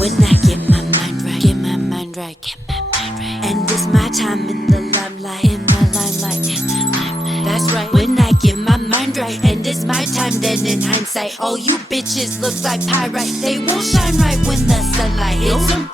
When I get my mind right, get my mind right, get my mind right. And it's my time in the limelight, in the limelight, in the limelight. That's right. When I get my mind right, and it's my time, then in hindsight, all you bitches look like pyrite. They won't shine right when the sunlight hits them.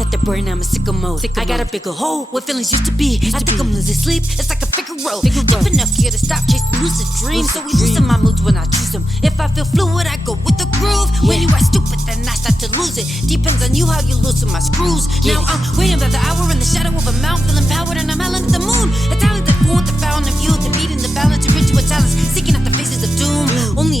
At the brain, I'm a sicko mode. I got a bigger hole where feelings used to be. I think I'm losing sleep, it's like a figure road. Deep enough here to stop chasing lucid dreams. So we loosen my moods when I choose them. If I feel fluid, I go with the groove. When you are stupid, then I start to lose it. Depends on you how you loosen my screws. Now I'm waiting by the hour in the shadow of a mountain, feeling powered, and I'm howling at the moon. A talented fool with the fountain of youth, the beat and the balance, a ritual talents, seeking out the faces of doom. Only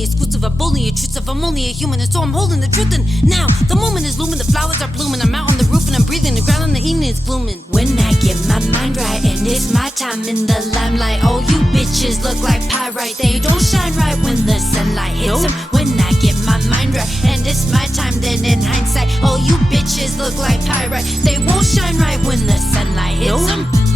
exclusive, I'm only intrusive, I'm only a human, and so I'm holding the truth. And now the moment is looming, the flowers are blooming. I'm out on the roof and I'm breathing, the ground on the evening is glooming. When I get my mind right, and it's my time in the limelight, all you bitches look like pyrite. They don't shine right when the sunlight hits them. When I get my mind right, and it's my time, then in hindsight, all you bitches look like pyrite. They won't shine right when the sunlight hits them.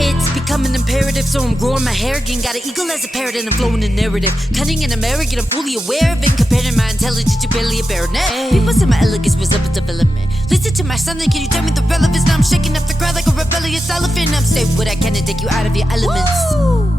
It's becoming imperative, so I'm growing my hair again. Got an eagle as a parrot and I'm flowing a narrative. Cunning and I'm arrogant, I'm fully aware of it. Compared to my intelligence, you're barely a baronet. People say my elegance resembles development. Listen to my son, then can you tell me the relevance? Now I'm shaking up the crowd like a rebellious elephant. I'm saying what I can to take you out of your elements. Woo!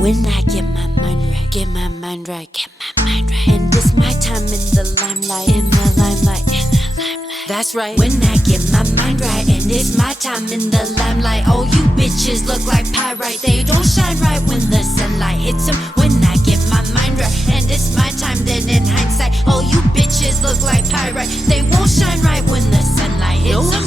When I get my mind right, get my mind right, get my mind right. And it's my time in the limelight, in the limelight, in the limelight. That's right. When I get my mind right, and it's my time in the limelight, all you bitches look like pyrite. They don't shine right when the sunlight hits them. When I get my mind right, and it's my time, then in hindsight, all you bitches look like pyrite. They won't shine right when the sunlight hits them.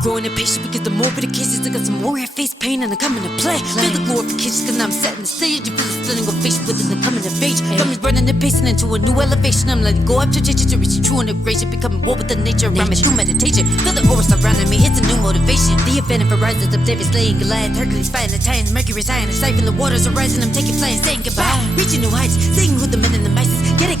Growing impatient because the morbid cases, I got some warrior face pain and I'm coming to play. Feel the glorification cause I'm setting the stage. You feel the stunning ovation within the coming of age. Gummies burning and pacing into a new elevation. I'm letting go of tradition to reach true integration. Becoming one with the nature around me through meditation. Feel the aura surrounding me, it's a new motivation. The event of horizons of David slaying Goliath. Hercules fighting the Titans, Mercury's high and it's safe in the waters are rising. I'm taking flight and saying goodbye. Reaching new heights, seeing who the men and the mice is. Get a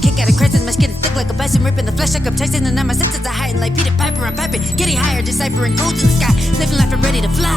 kick out of crisis, my skin is thick like a bison. Ripping the flesh like I'm Tyson. And now my senses are heightened like Peter Piper, I'm piping. Getting higher, deciphering codes in the sky. Living life and ready to fly.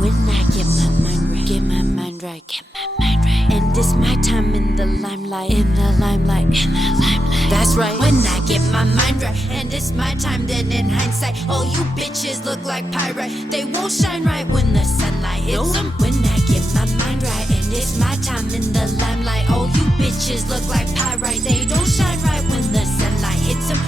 When I get my mind right, get my mind right, get my mind right. And it's my time in the limelight, in the limelight, in the limelight. That's right. When I get my mind right, and it's my time, then in hindsight, all you bitches look like pyrite. They won't shine right when the sunlight hits them. When I get my mind right, and it's my time in the limelight, all you bitches look like pyrite. They don't shine right when the sunlight hits them.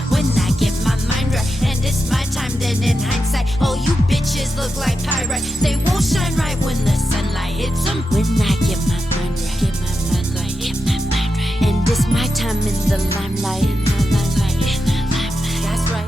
When I get my mind right, and it's my time, then in hindsight, all you bitches look like pyrite. They won't shine right when the sunlight hits them. When I get my mind right, get my mind right, get my mind right. And it's my time in the limelight, in the limelight, in the limelight. That's right.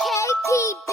KPB.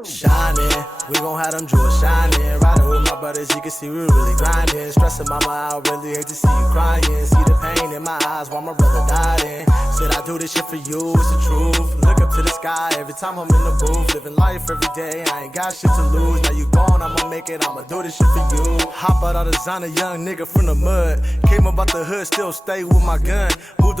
Shining, we gon' have them jewels shining. Riding with my brothers, you can see we really grinding. Stressing mama out, really hate to see you crying. See the pain in my eyes while my brother died in. Said I do this shit for you, it's the truth. Look up to the sky every time I'm in the booth. Living life every day, I ain't got shit to lose. Now you gone, I'ma make it, I'ma do this shit for you. Hop out of the zone, a young nigga from the mud. Came about the hood, still stay with my gun. Moved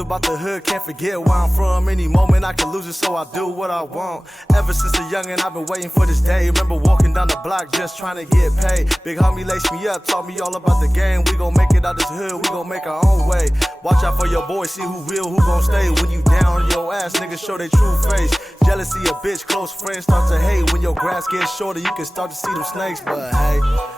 about the hood, can't forget where I'm from. Any moment I can lose it, so I do what I want. Ever since a youngin', I've been waiting for this day. Remember walking down the block just trying to get paid. Big homie laced me up, taught me all about the game. We gon' make it out this hood, we gon' make our own way. Watch out for your boys, see who real, who gon' stay. When you down on your ass, niggas show their true face. Jealousy a bitch, close friends start to hate. When your grass gets shorter, you can start to see them snakes. But hey,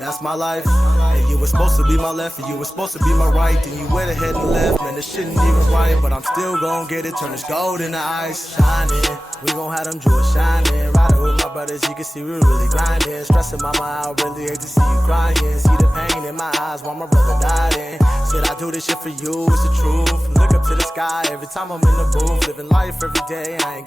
that's my life. And you were supposed to be my left, and you were supposed to be my right. Then you went ahead and left, man, this shit ain't even right. But I'm still gon' get it, turn this gold into ice. Shining, we gon' have them jewels shining. Riding with my brothers, you can see we really grinding. Stressing mama out, really hate to see you crying. See the pain in my eyes while my brother died in. Said I do this shit for you, it's the truth. Look up to the sky every time I'm in the booth. Living life every day, I ain't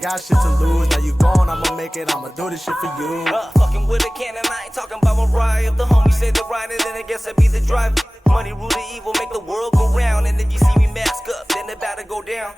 got shit to lose. Now you gone, I'ma make it, I'ma do this shit for you. Fucking with a cannon, I ain't talking about my ride. If the homie say the ride, then I guess I be the driver. Money rule the evil, make the world go round. And if you see me mask up, then it about to go down.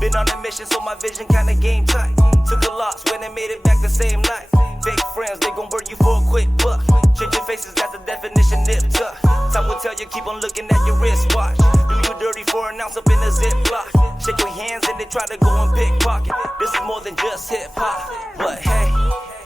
Been on a mission, so my vision kinda game tight. Took a loss when they made it back the same night. Fake friends, they gon' burn you for a quick buck. Changing faces, that's the definition, nip tuck. Time will tell you, keep on looking at your wristwatch. Do you dirty for an ounce up in a ziplock? Shake your hands and they try to go and pickpocket. This is more than just hip hop. But hey,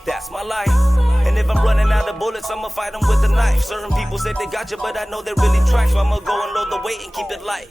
that's my life. And if I'm running out of bullets, I'ma fight them with a knife. Certain people say they got you, but I know they're really trash. So I'ma go and load the weight and keep it light.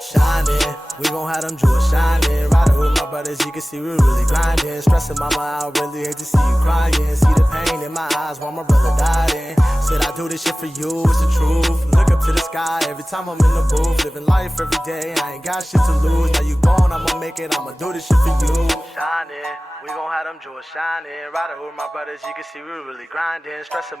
Shining, we gon' have them jewels shining. Riding with my brothers, you can see we really grinding. Stressing mama out, really hate to see you crying. See the pain in my eyes while my brother died in. Said I do this shit for you, it's the truth. Look up to the sky every time I'm in the booth. Living life every day, I ain't got shit to lose. Now you gone, I'ma make it, I'ma do this shit for you. Shining, we gon' have them jewels shining. Riding with my brothers, you can see we really grinding. Stressing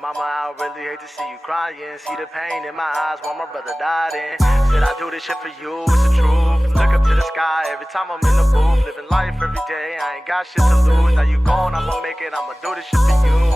mama out, really hate to see you crying. See the pain in my eyes while my brother died in. Said I do this shit for you, it's the truth. Look up to the sky every time I'm in the booth. Living life every day, I ain't got shit to lose. Now you gone, I'ma make it, I'ma do this shit for you.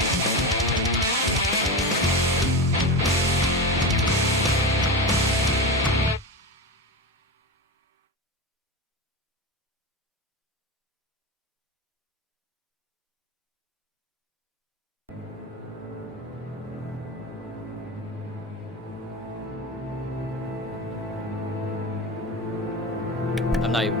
not even...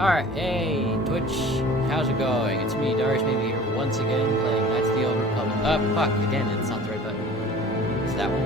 Alright, hey, Twitch, how's it going? It's me, Darius Maybee here once again, playing Knights of the Old Republic. Fuck, again, it's not the right button. It's that one.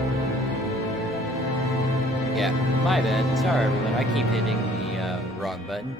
Yeah, my bad. Sorry, everyone, I keep hitting the wrong button.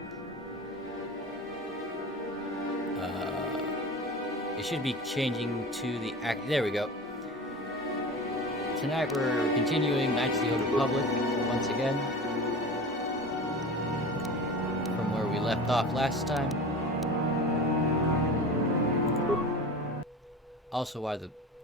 It should be changing to the there we go. Tonight we're continuing Knights of the Old Republic once again. From where we left off last time. Also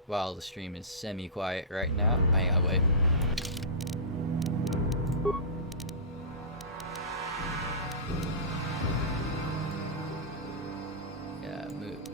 while the stream is semi-quiet right now. Hang on, wait.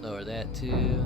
Lower that too.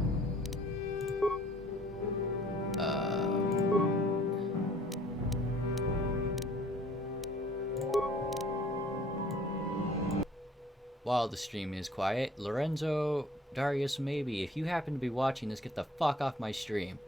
While the stream is quiet, Lorenzo, Darius Maybee, if you happen to be watching this, get the fuck off my stream.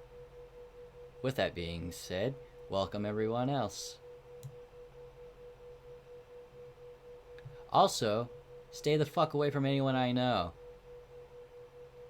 With that being said, welcome everyone else. Also, stay the fuck away from anyone I know.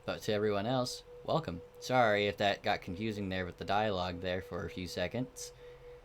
But to everyone else, welcome. Sorry if that got confusing there with the dialogue there for a few seconds.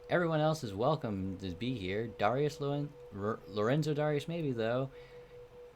Everyone else is welcome to be here. Lorenzo Darius Maybee, though,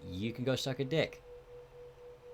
you can go suck a dick.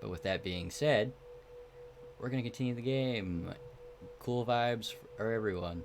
But with that being said, we're going to continue the game. Cool vibes for everyone.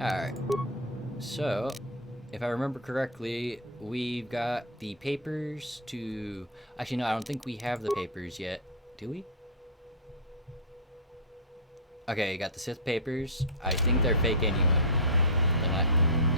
Alright, so, if I remember correctly, we've got the papers to... Actually, no, I don't think we have the papers yet. Do we? Okay, got the Sith papers. I think they're fake anyway. They're not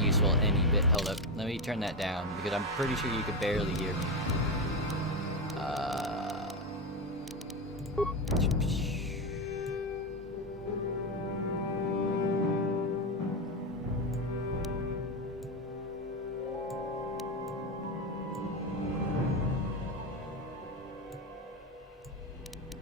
useful any bit. Hold up, let me turn that down, because I'm pretty sure you could barely hear me.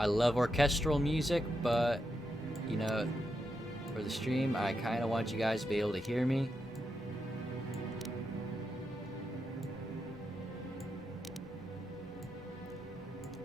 I love orchestral music, but, you know, for the stream, I kind of want you guys to be able to hear me.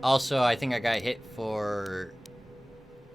Also, I think I got hit for...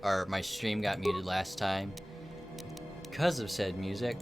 or my stream got muted last time because of said music.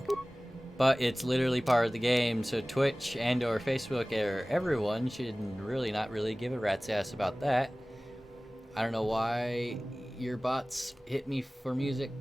But it's literally part of the game, so Twitch and or Facebook or everyone should really not really give a rat's ass about that. I don't know why your bots hit me for music,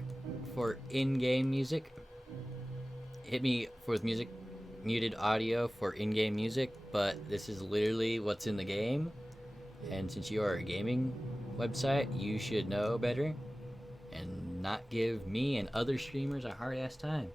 for in-game music. Hit me with music, muted audio for in-game music, but this is literally what's in the game. And since you are a gaming website, you should know better and not give me and other streamers a hard-ass time.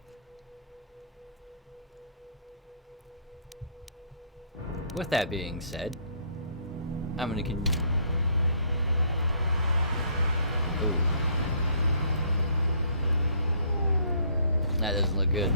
With that being said, I'm gonna Ooh. That doesn't look good.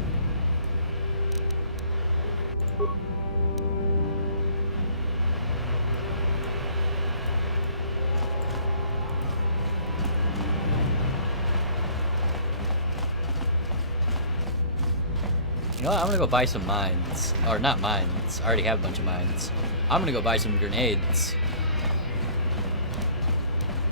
You know what? I'm gonna go buy some mines. Or not mines. I already have a bunch of mines. I'm gonna go buy some grenades.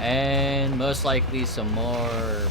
And most likely some more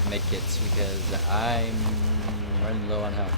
medkits because I'm running low on health.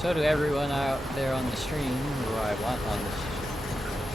So to everyone out there on the stream, who I want on the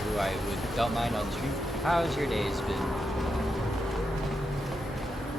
who I don't mind on the stream, how's your days been?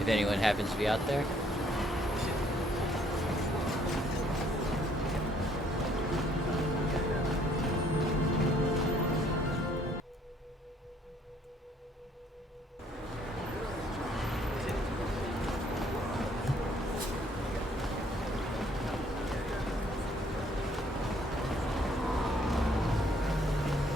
If anyone happens to be out there.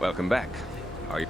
Welcome back. Are you...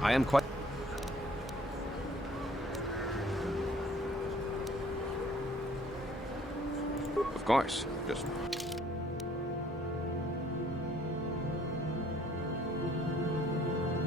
I am quite... Of course. Just...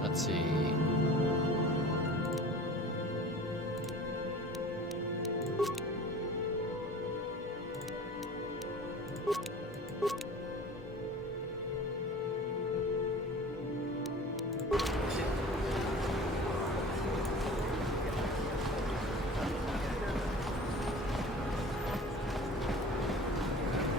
Let's see.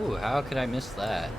Ooh, how could I miss that?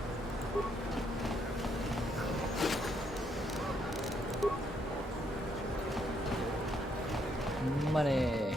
Money.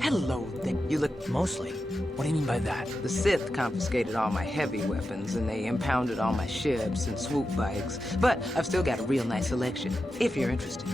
Hello there. You look... Mostly. What do you mean by that? The Sith confiscated all my heavy weapons, and they impounded all my ships and swoop bikes. But I've still got a real nice selection, if you're interested.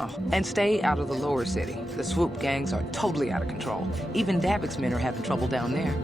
Oh, and stay out of the lower city. The swoop gangs are totally out of control. Even Davik's men are having trouble down there.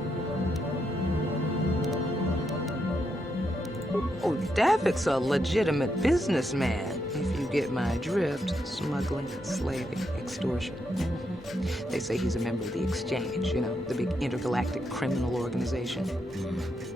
Oh, Davik's a legitimate businessman, if you get my drift. Smuggling, slaving, extortion. They say he's a member of the Exchange, you know, the big intergalactic criminal organization.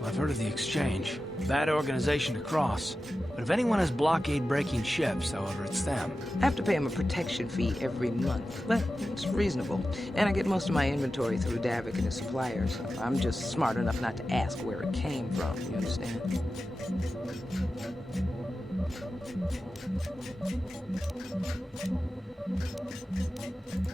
Well, I've heard of the Exchange. Bad organization to cross. But if anyone has blockade-breaking ships, however, it's them. I have to pay him a protection fee every month, but it's reasonable. And I get most of my inventory through Davik and his suppliers. I'm just smart enough not to ask where it came from, you understand?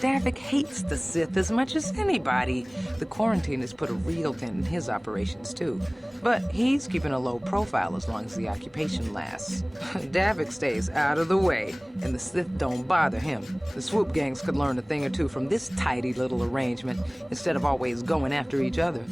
Davik hates the Sith as much as anybody. The quarantine has put a real dent in his operations, too. But he's keeping a low profile as long as the occupation lasts. Davik stays out of the way, and the Sith don't bother him. The swoop gangs could learn a thing or two from this tidy little arrangement, instead of always going after each other.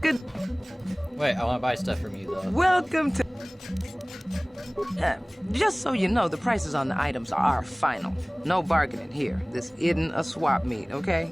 Good. Wait, I want to buy stuff from you, though. Welcome to... just so you know, the prices on the items are final. No bargaining here. This isn't a swap meet, okay?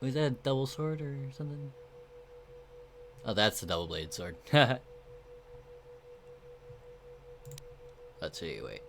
Was that a double sword or something? Oh, that's the double blade sword. Let's see, wait.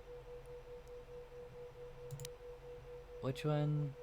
Which one?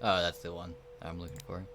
Oh, that's the one I'm looking for.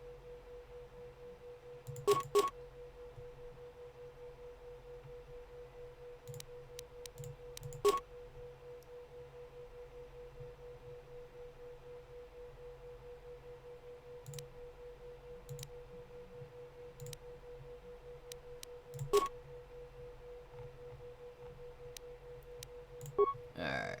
Alright,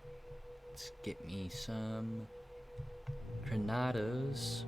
let's get me some granadas.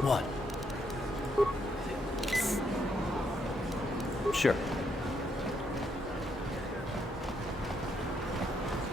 What? Sure.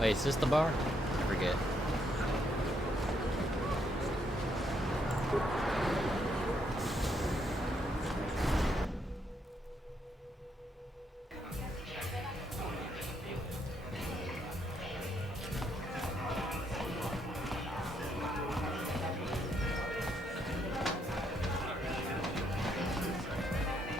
Wait, is this the bar? Forget.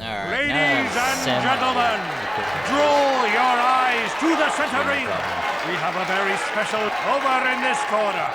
Alright, Ladies and gentlemen, draw your eyes to the center ring. We have a very special over in this corner.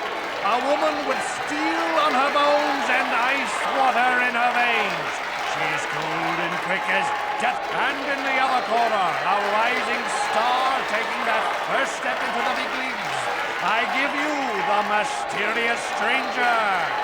A woman with steel on her bones and ice water in her veins. She's cold and quick as death. And in the other corner, a rising star taking that first step into the big leagues. I give you the mysterious stranger.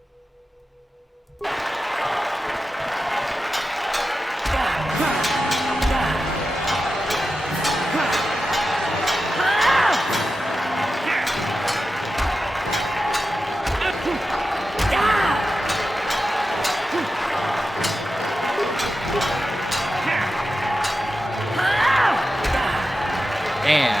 Damn.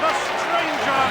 The stranger.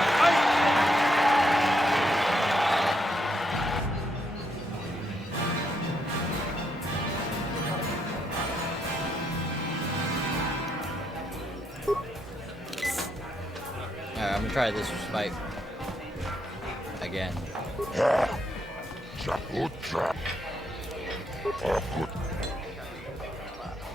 Alright, I'm gonna try this fight again.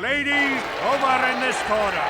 Ladies, over in this corner,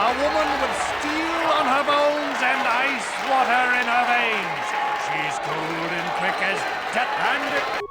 a woman with steel on her bones and ice water in her veins. She's cold and quick as death and...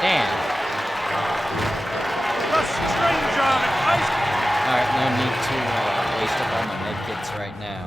Damn. The stranger ice... Alright, no need to waste up all my medkits right now.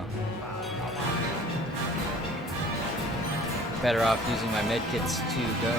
Better off using my medkits to go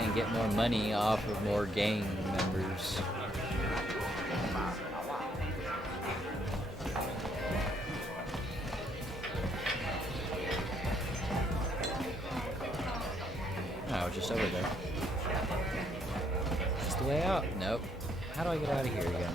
and get more money off of more gang members. Oh, just over there. Is the way out? Nope. How do I get out of here again?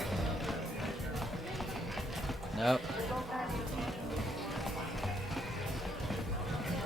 Nope.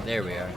There we are.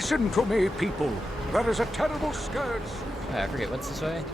Listen to me, people. There is a terrible scourge. Oh, I forget, what's this way?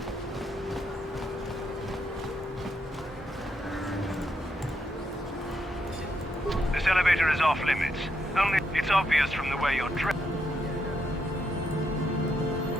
This elevator is off limits. Only it's obvious from the way you're dressed.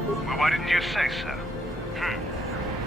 Well, why didn't you say so?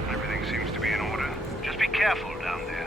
Everything seems to be in order. Just be careful down there.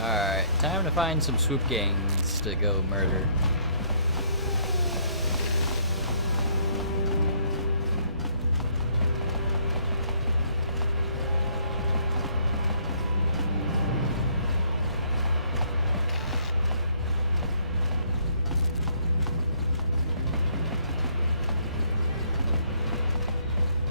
Alright, time to find some swoop gangs to go murder.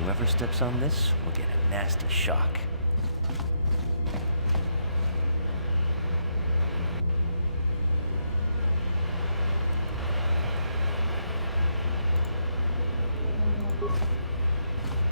Whoever steps on this will get a nasty shock.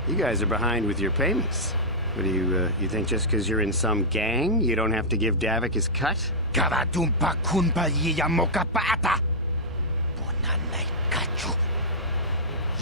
You guys are behind with your payments. What do you think just because you're in some gang, you don't have to give Davik his cut? Kavadumpa kunpalyiya mokapaata! Bonanay kachu!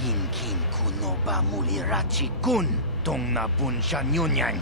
Yinkin kunoba mulirachi kun tong na bunsha nyunyan.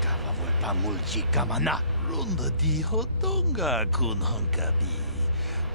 Kavavulpa mulchi kamana. Runda di hotonga kun honkabi.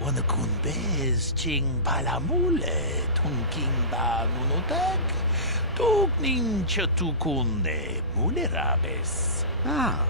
Wana kun bez ching palamule tungking ba nunotak. Tugning chatukunde mulerabes. Ah,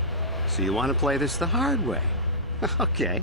so you want to play this the hard way. Okay.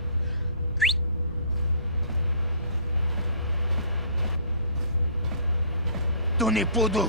Tunipudu!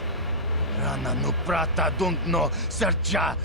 Rana no prata don't no sarcha!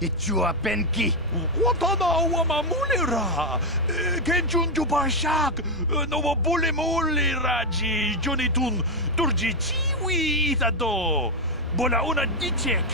Ichua penki! Watana wamamulera! Kenchunju parshak! No bule muli raji junitun turji chiwi itado! Bola una dichek!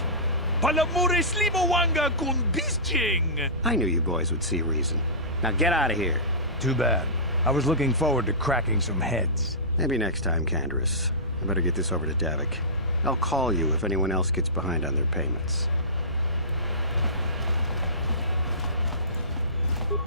Palamure slimo wanga kun bisching! I knew you boys would see reason. Now get out of here. Too bad. I was looking forward to cracking some heads. Maybe next time, Canderous. I better get this over to Davik. I'll call you if anyone else gets behind on their payments.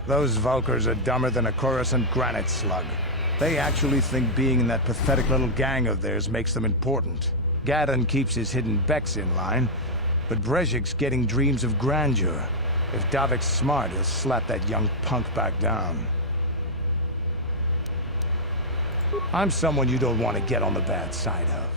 Those Valkyrs are dumber than a Coruscant granite slug. They actually think being in that pathetic little gang of theirs makes them important. Gadon keeps his hidden Becks in line, but Brezhik's getting dreams of grandeur. If Davik's smart, he'll slap that young punk back down. I'm someone you don't want to get on the bad side of.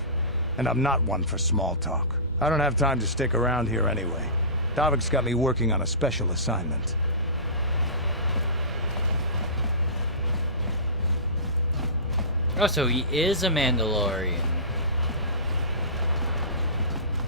And I'm not one for small talk. I don't have time to stick around here anyway. Davik's got me working on a special assignment. Oh, so he is a Mandalorian.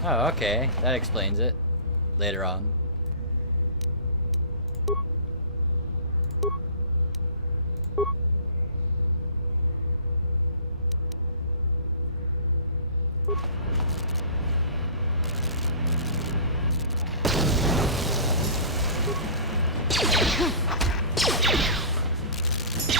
Oh, okay. That explains it. Later on.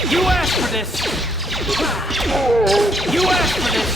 You asked for this! You asked for this!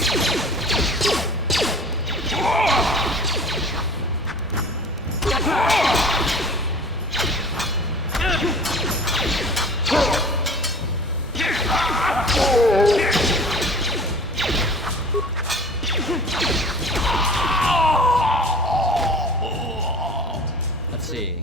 Let's see.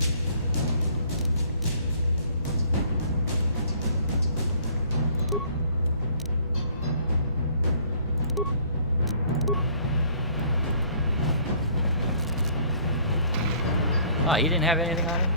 Oh, he didn't have anything on him?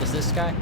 Just this guy?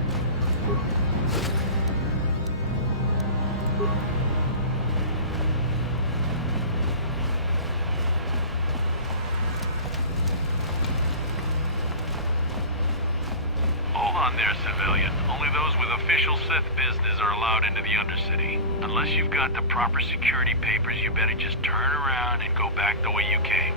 Hold on there, civilian. Only those with official Sith business are allowed into the Undercity. Unless you've got the proper security papers, you better just turn around and go back the way you came.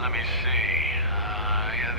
Let me see.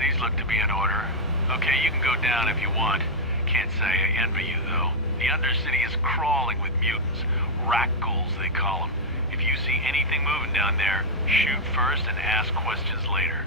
These look to be in order. Okay, you can go down if you want. Can't say I envy you, though. The Undercity is crawling with mutants. Rat ghouls, they call them. If you see anything moving down there, shoot first and ask questions later.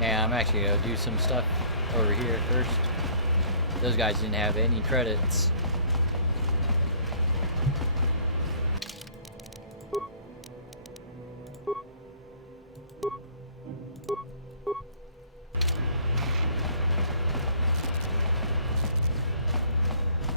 Yeah, I'm actually gonna do some stuff over here first. Those guys didn't have any credits.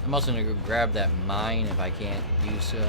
I'm also gonna go grab that mine if I can't do so.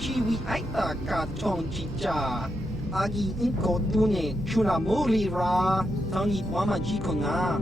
Chiwi aita ka tong chicha. Agi inko dune chuna muri ra. Tangi wama jiko nga.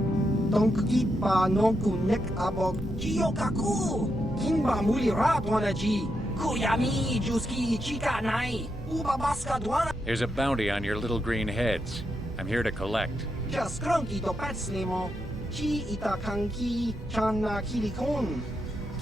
Tonki pa nonku nek abok. Chiyokaku. Kinba muri ra dwana ji. Kuyami juski chika nai. Uba baska dwana. There's a bounty on your little green heads. I'm here to collect. Just cronky to pets nemo. Chi ita kanki chana kilikon.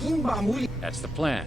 Kinba muri. That's the plan.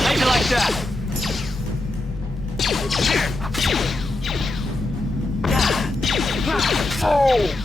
How'd you like that? Oh!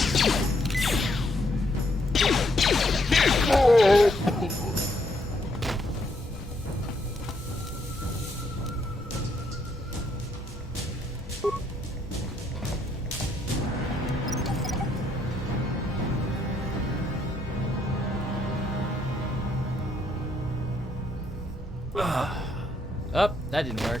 Oh, that didn't work.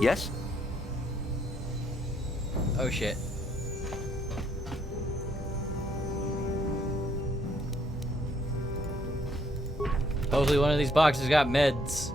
Yes? Oh shit. Hopefully one of these boxes got meds.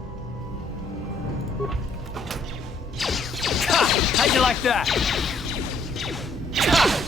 How'd you like that?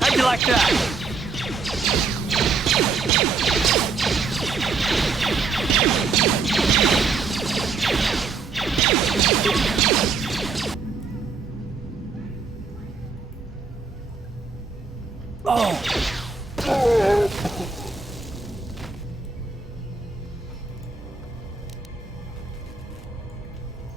How'd you like that?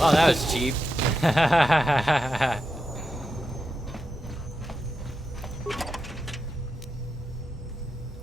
Oh, that was cheap.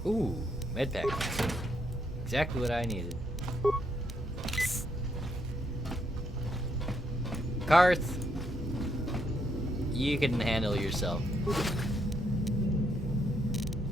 Ooh, med pack. Exactly what I needed. Karth, you can handle yourself.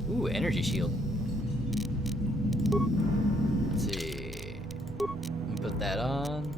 Ooh, energy shield. Let's see. Put that on.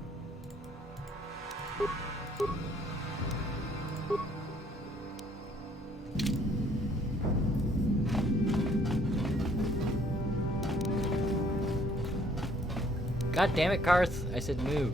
God damn it, Karth. I said move.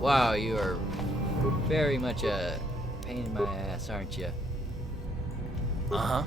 Wow, you are very much a pain in my ass, aren't you? Uh-huh.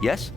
Yes?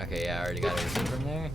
Okay, yeah, I already got everything from there.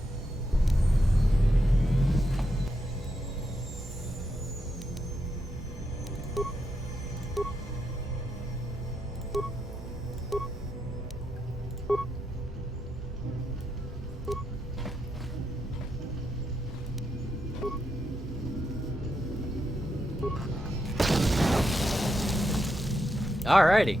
Alrighty.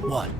What?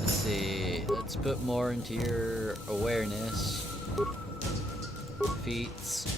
Let's see. Let's put more into your awareness. Feats.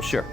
Sure.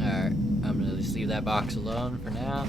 Alright, I'm gonna just leave that box alone for now.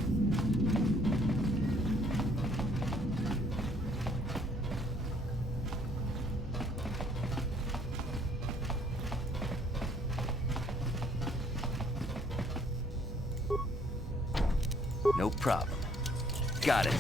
No problem. Got it.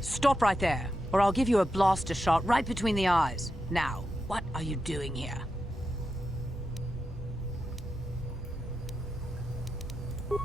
Stop right there, or I'll give you a blaster shot right between the eyes. Now, what are you doing here?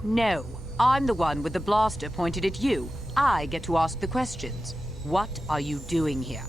No, I'm the one with the blaster pointed at you. I get to ask the questions. What are you doing here?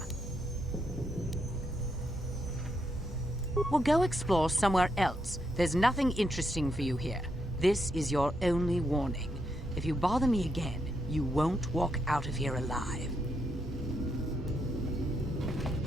Well, go explore somewhere else. There's nothing interesting for you here. This is your only warning. If you bother me again, you won't walk out of here alive.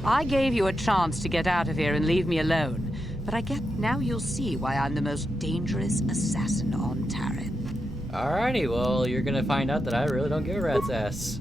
I gave you a chance to get out of here and leave me alone, but I get now you'll see why I'm the most dangerous assassin on Taryn. Alrighty, well, you're gonna find out that I really don't give a rat's ass.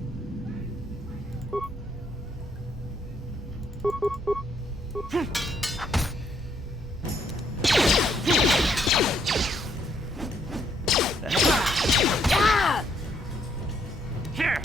Here.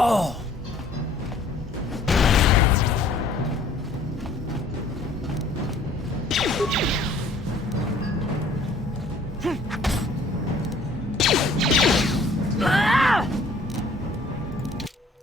Oh!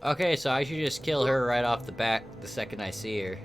Okay, so I should just kill her right off the bat the second I see her.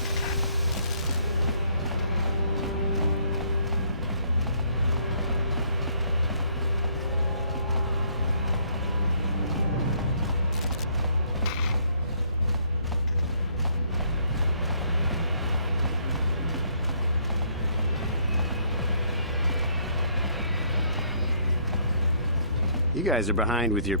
You guys are behind with your...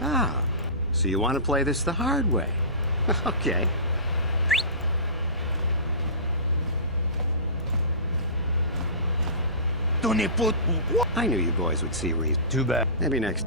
Ah, so you want to play this the hard way? Okay. I knew you boys would see reason. Too bad. Maybe next.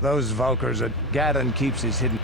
Those Volkers are... Gadden keeps his hidden...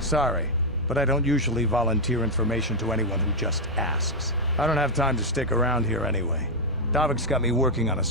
Sorry, but I don't usually volunteer information to anyone who just asks. I don't have time to stick around here anyway. Davik's got me working on a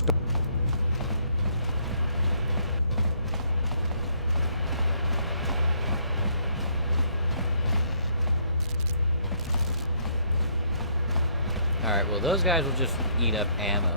Alright, well those guys will just eat up ammo.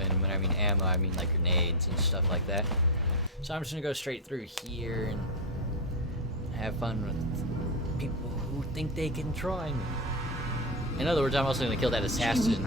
And when I mean ammo, I mean like grenades and stuff like that. So I'm just gonna go straight through here and have fun with people who think they can try me. In other words, I'm also gonna kill that assassin.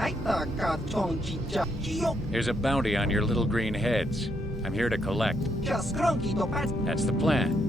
Here's a bounty on your little green heads. I'm here to collect. That's the plan.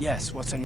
Yes, what's in...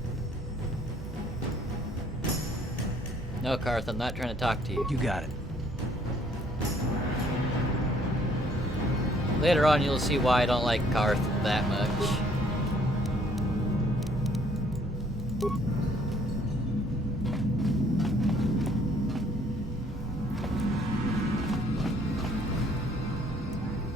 No, Karth, I'm not trying to talk to you. You got it. Later on, you'll see why I don't like Karth that much.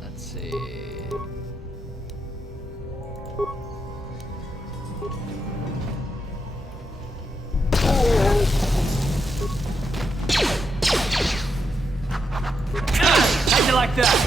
Let's see. How'd you like that?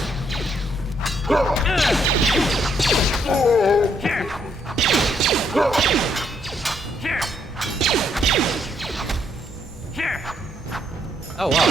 Oh wow.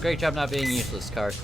Great job not being useless, Karth.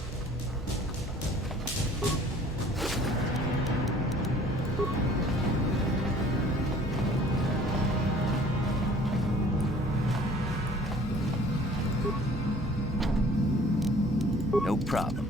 No problem.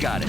Got it.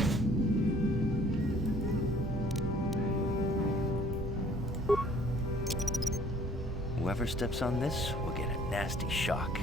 Whoever steps on this will get a nasty shock.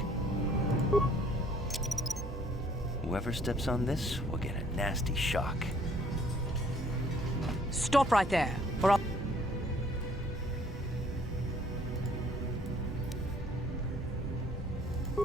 Whoever steps on this will get a nasty shock. Stop right there, or I'll...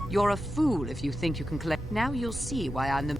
You're a fool if you think you can collect... Now you'll see why I'm the...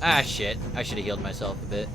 Ah, shit. I should have healed myself a bit.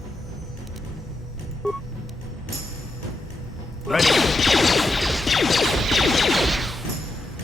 Ready.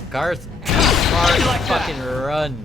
Karth, Karth, like fucking run.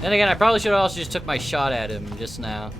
Then again, I probably should have also just took my shot at him just now.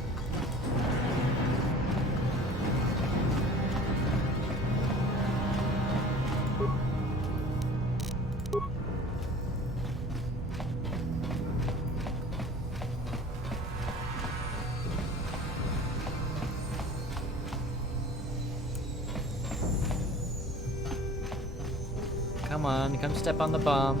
Come on, come step on the bomb.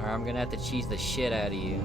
Or I'm gonna have to cheese the shit out of you.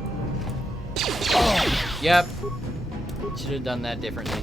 Oh, yep. Should have done that differently.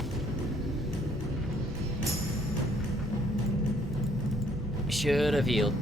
Should have healed.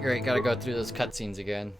Great, gotta go through those cutscenes again.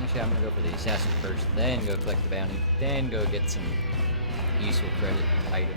Actually, I'm gonna go for the assassin first, then go collect the bounty, then go get some useful credit items.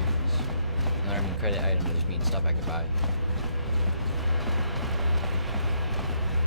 When I mean credit items, I just mean stuff I could buy.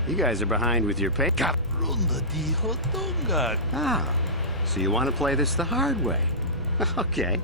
You guys are behind with your pay. Ah, so you want to play this the hard way? Okay.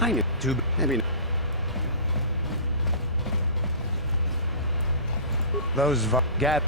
I knew. Too maybe. Those gat.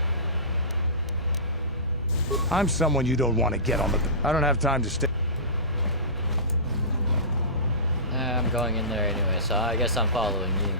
I'm someone you don't want to get on the. I don't have time to stay. I'm going in there anyway, so I guess I'm following you.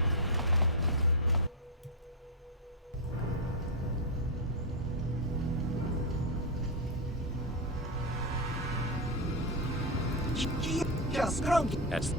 That's...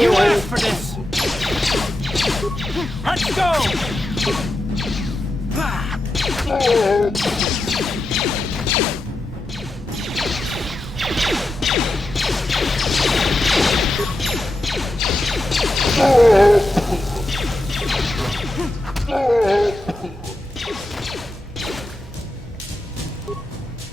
You asked for this! Let's go!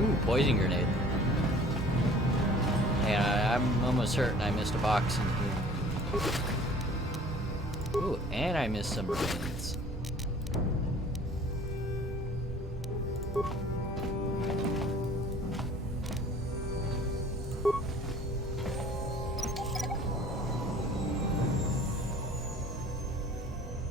Ooh, poison grenade. Yeah, I'm almost certain I missed a box in here. Ooh, and I missed some grenades.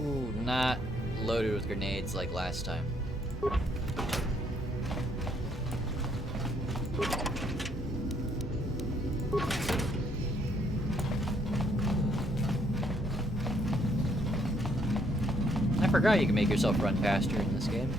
Ooh, not loaded with grenades like last time. I forgot you can make yourself run faster in this game.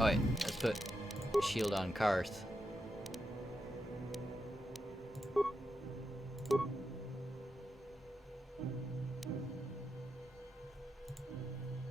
Oh wait, let's put shield on Karth.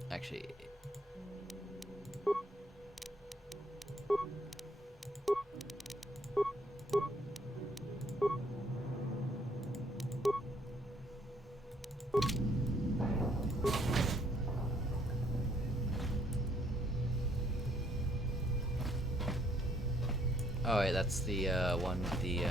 Actually... Oh wait, that's the one with the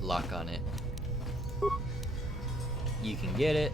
lock on it. You can get it.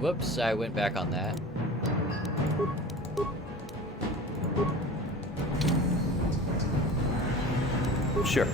Whoops, I went back on that. Sure.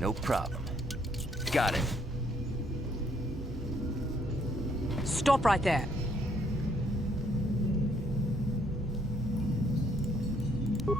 No problem. Got it. Stop right there.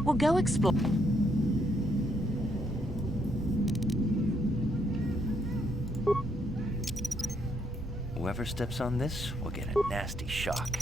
We'll go explore. Whoever steps on this will get a nasty shock.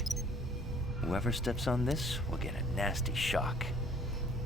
Whoever steps on this will get a nasty shock.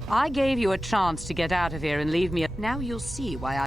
I gave you a chance to get out of here and leave me. Now you'll see why I...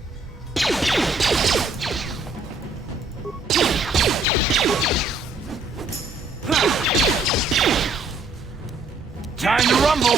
Time to rumble!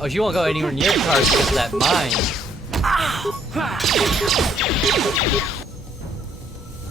Oh, you won't go anywhere near the cars because of that mine.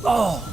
Oh!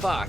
Fuck.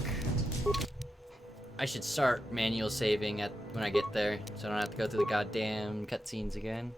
I should start manual saving at when I get there, so I don't have to go through the goddamn cutscenes again.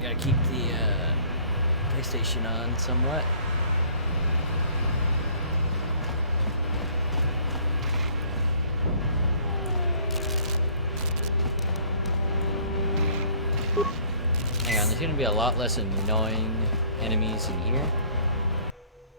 Gotta keep the PlayStation on somewhat. Hang on, there's gonna be a lot less annoying enemies in here.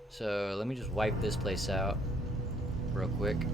So let me just wipe this place out real quick.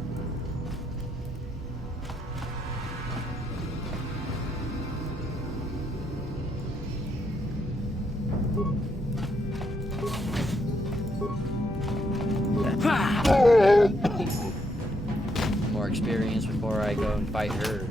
More experience before I go and fight her.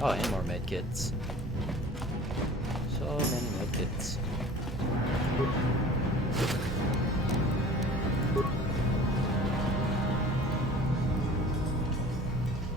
Oh, and more medkits. So many medkits.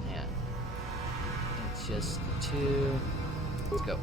Yeah. It's just 2. Let's go.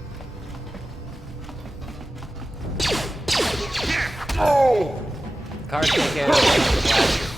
Oh! Cars take care of the blaster.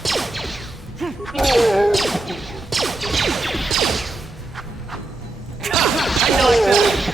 I know I could.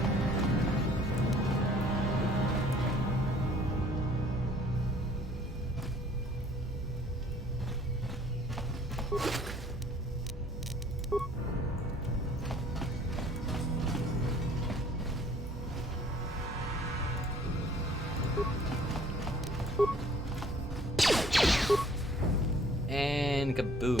And kaboom.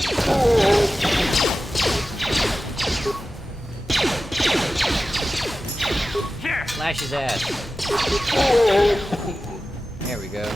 Slash his ass. There we go.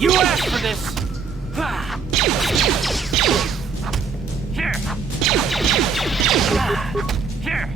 You asked for this! Here! Here!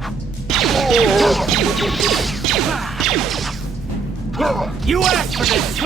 You asked for this!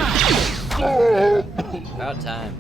About time.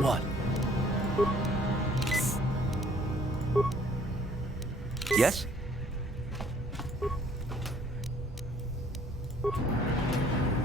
What? Yes?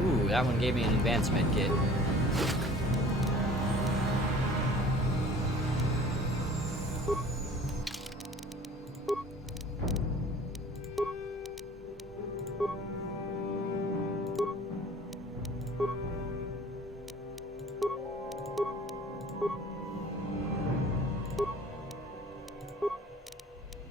Ooh, that one gave me an advancement kit.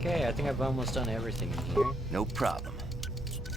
Okay, I think I've almost done everything in here. No problem.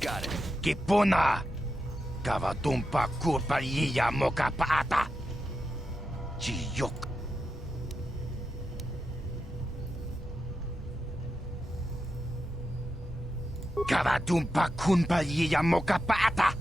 Got it. Kipuna! Kavatumpa kurpaliya moka paata! Chiyok! Kavatumpa kunpaliya moka paata!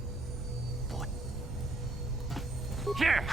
Here!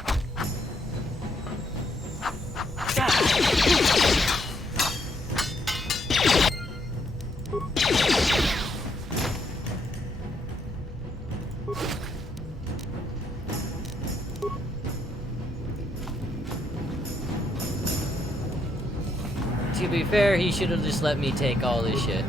To be fair, he should have just let me take all this shit.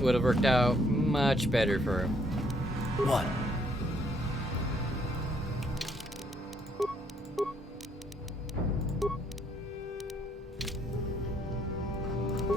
Would have worked out much better for him. What?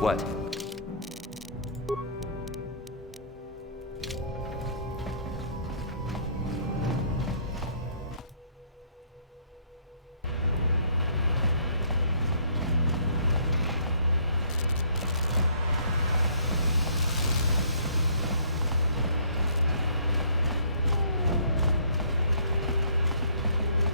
What?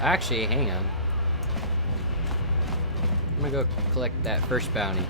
Actually, hang on. I'm gonna go collect that first bounty.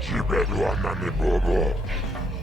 Jibeluanani bobo,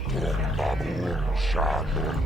Tonabun Shanun,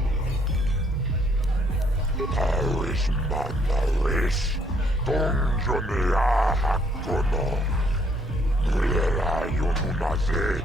Paris Manaris, Tonjonia Hakono, Nulera Yomunaze,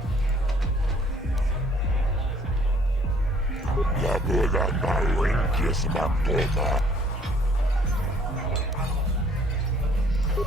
Labuda Narinkis Matoma,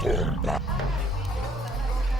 Tonga.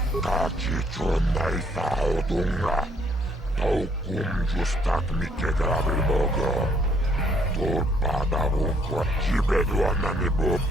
Kachicho Naithaudunga, Taukum Justak Mikegabi Mogo, Torpadavuko Chibeduanani Bob.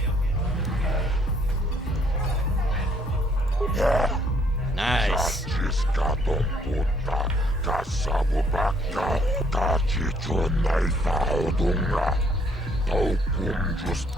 Nice. Kachiskaton putta. Kassavupakka. Kachichonnaitautunga. Taukum just.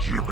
Chib.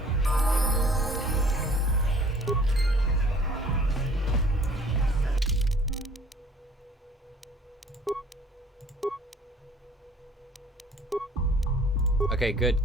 Okay, good.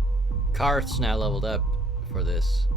Karth's now leveled up for this.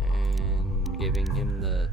And giving him the...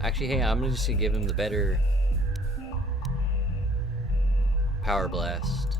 Actually, hey, I'm gonna just give him the better Power Blast.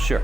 Sure.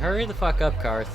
Hurry the fuck up, Karth.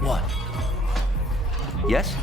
What? Yes?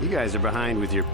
You guys are behind with your...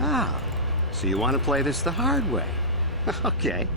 Ah, so you want to play this the hard way? Okay.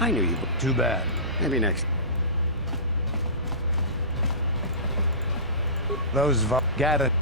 I knew you... Too bad. Maybe next... Those got it.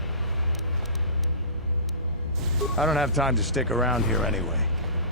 I don't have time to stick around here anyway.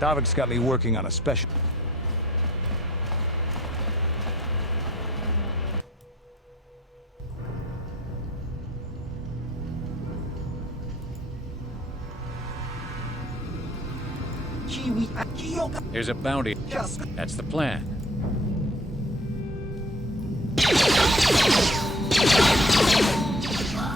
Davik's got me working on a special... Here's a bounty. That's the plan.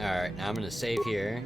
Alright, now I'm gonna save here.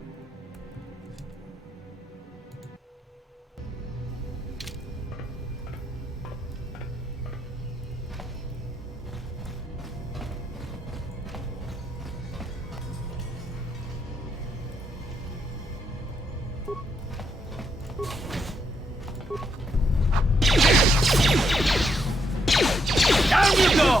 Down you go!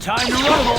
Time to rumble!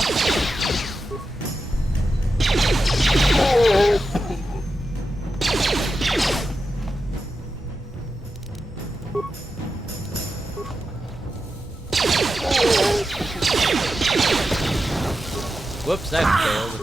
Whoops, that failed.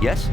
Yes?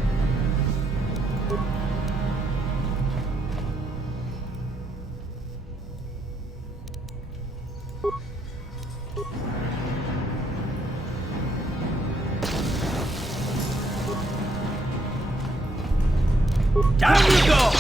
Down you go!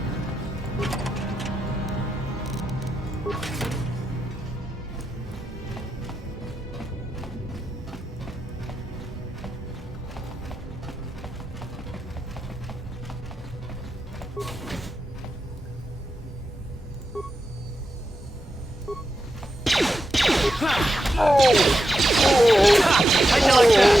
How'd you like that?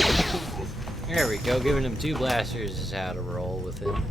There we go. Giving him 2 blasters is how to roll with him.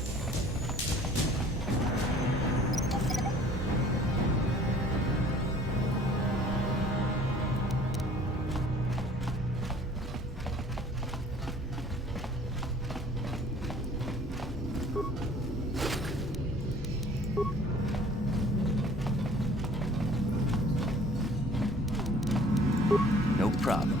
No problem.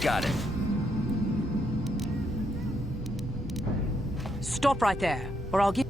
Got it. Stop right there, or I'll give...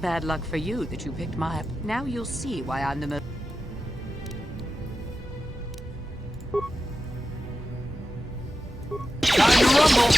Bad luck for you that you picked my... Now you'll see why I'm the most... Time to rumble!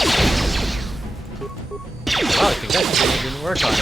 Oh, the concussion didn't work on it.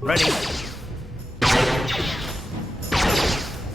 Ready.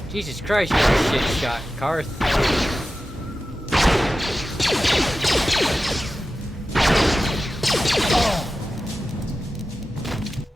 Jesus Christ, you're a shit shot, Karth.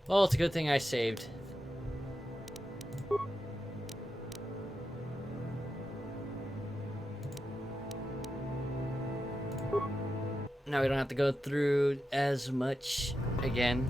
Well, it's a good thing I saved. Now we don't have to go through as much again.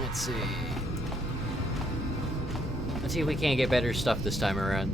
Let's see. Let's see if we can't get better stuff this time around.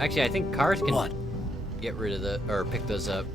Actually, I think Karth can get rid of the, or pick those up.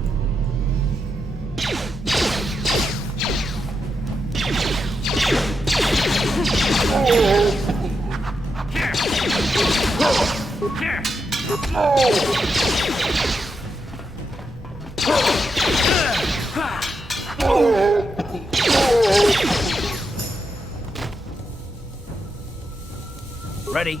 Ready.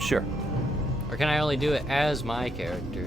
Sure. Or can I only do it as my character?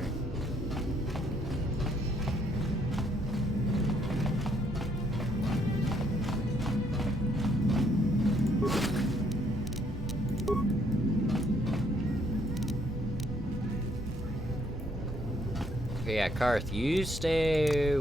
Okay, yeah, Karth, you stay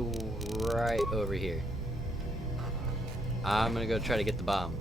right over here. I'm gonna go try to get the bomb.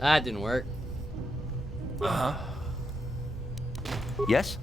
That didn't work. Yes?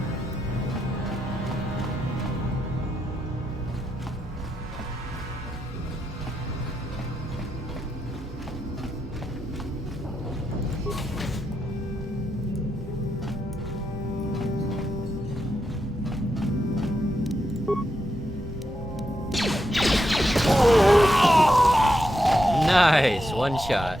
Nice, one shot.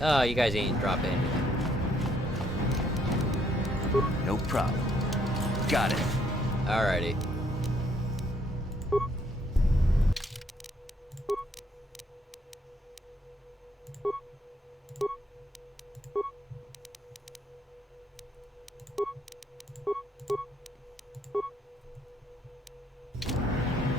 Oh, you guys ain't dropping anything. No problem. Got it. Alrighty.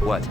What?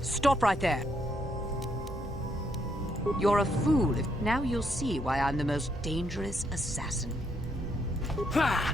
Stop right there. You're a fool. Now you'll see why I'm the most dangerous assassin. Ha!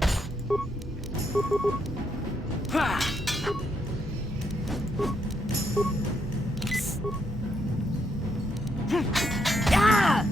Ha! Ah!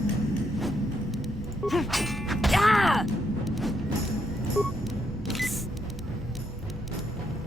Ah!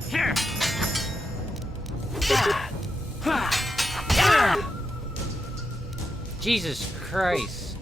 Here. Jesus Christ.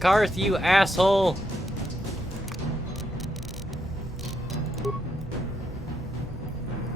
Karth, you asshole.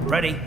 Ready?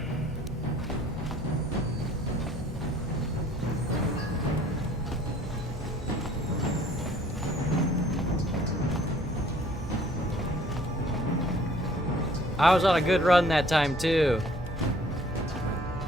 I was on a good run that time too.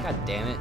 God damn it.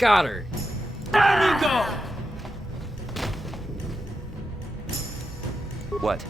Got her. Down you go! What?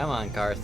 Come on, Karth.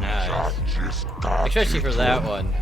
Nice. Especially for that one.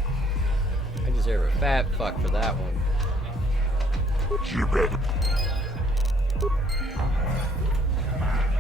I deserve a fat fuck for that one.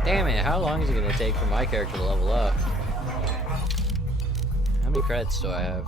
Damn it, how long is it gonna take for my character to level up? How many credits do I have?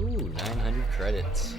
Ooh, 900 credits.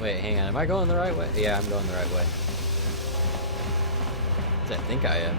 Wait, hang on. Am I going the right way? Yeah, I'm going the right way. I think I am.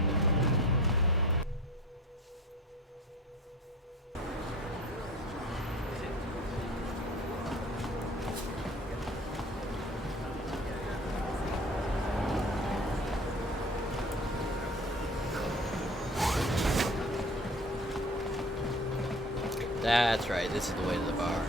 That's right. This is the way to the bar.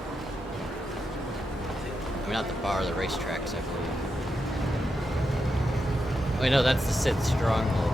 I mean, not the bar, the racetracks, I believe. Wait, no, that's the Sith Stronghold.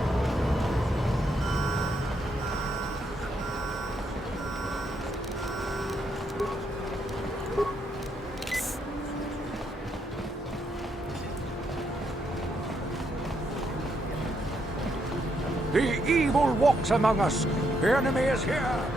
The evil walks among us. The enemy is here.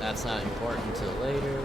That's not important until later.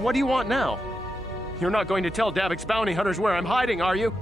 What do you want now? You're not going to tell Davik's bounty hunters where I'm hiding, are you?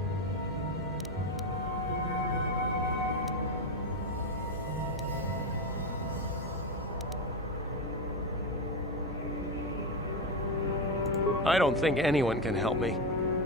I don't think anyone can help me.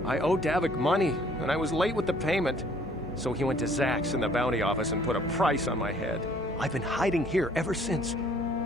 I owe Davik money, and I was late with the payment. So he went to Zach's in the bounty office and put a price on my head. I've been hiding here ever since.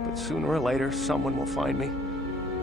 But sooner or later, someone will find me.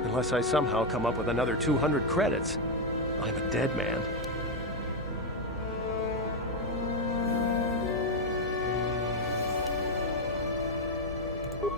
Unless I somehow come up with another 200 credits. I'm a dead man.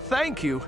Thank you.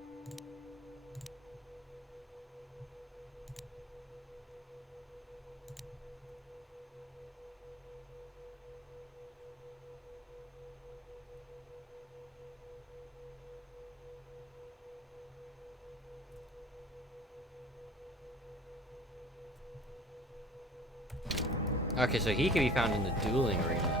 Okay, so he can be found in the dueling arena.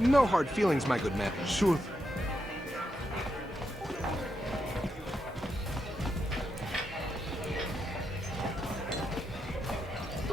No hard feelings, my good man. Sure.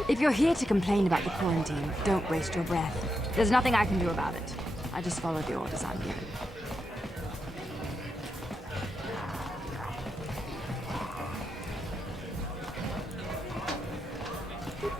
If you're here to complain about the quarantine, don't waste your breath. There's nothing I can do about it. I just follow the orders I'm given.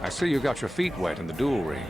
I see you got your feet wet in the duel ring.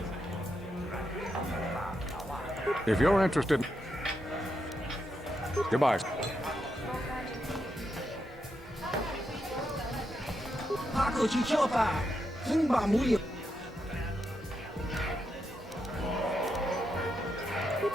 If you're interested... Goodbye.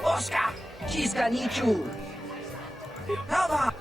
Oscar, Kiska Nichu. Hava.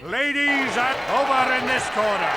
Ladies, over in this corner,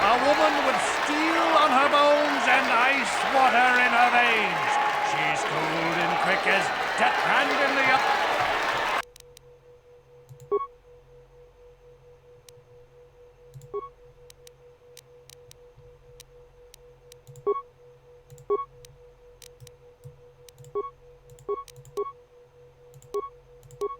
a woman with steel on her bones and ice water in her veins. She's cool and quick as death hand in the up.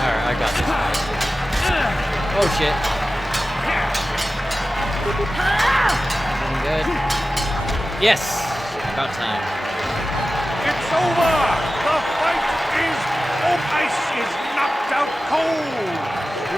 Alright, I got this guy. Oh shit. Doing good. Yes! About time. It's over! The fight is over! Ice is knocked out cold!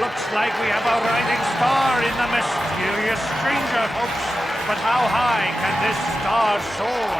Looks like we have a rising star in the mysterious stranger, folks. But how high can this star soar?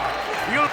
You'll...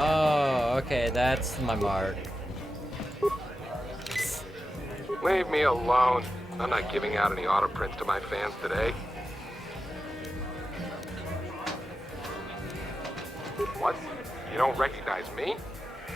Oh, okay, that's my mark. Leave me alone. I'm not giving out any auto prints to my fans today. What? You don't recognize me?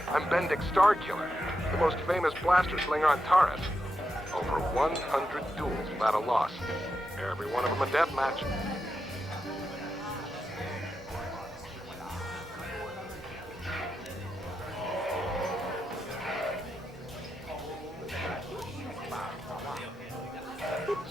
I'm Bendick Starkiller, the most famous blaster slinger on Taurus. Over 100 duels without a loss. Every one of them a death match.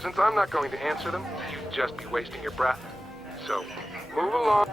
Since I'm not going to answer them, you'd just be wasting your breath. So, move along.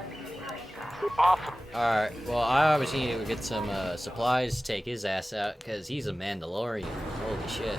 Awful. Alright, well, I obviously need to get some supplies to take his ass out, because he's a Mandalorian. Holy shit.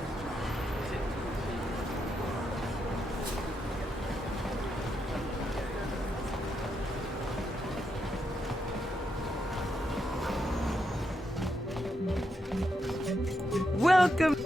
Welcome.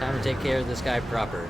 Time to take care of this guy proper.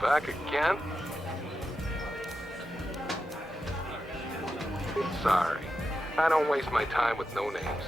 Back again? Sorry. I don't waste my time with no names.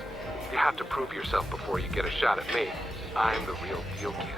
You have to prove yourself before you get a shot at me. I'm the real deal kid.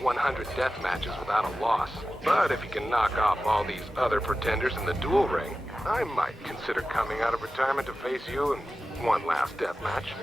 100 death matches without a loss. But if you can knock off all these other pretenders in the duel ring, I might consider coming out of retirement to face you in one last death match.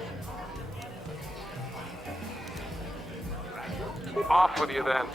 Off with you then.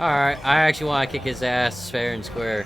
Alright, I actually want to kick his ass fair and square.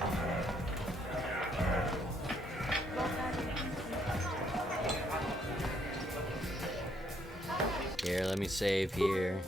Here, let me save here.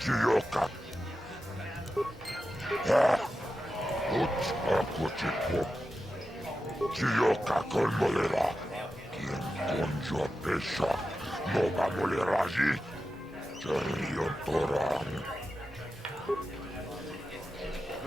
Chioka. Uts akuchiko. Chioka kolmolera. Quien conjo pesha. No gamoleraji. Cherion torang.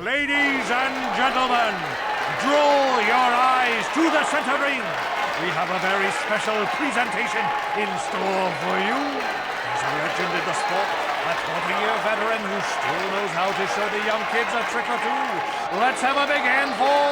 Ladies and gentlemen, draw your eyes to the center ring. We have a very special presentation in store for you. There's a legend in the sport, a 20-year veteran who still knows how to show the young kids a trick or two. Let's have a big hand for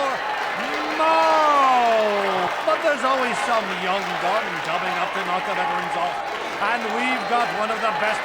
Mo! But there's always some young gun coming up to knock the veterans off. And we've got one of the best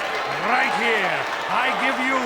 right here. I give you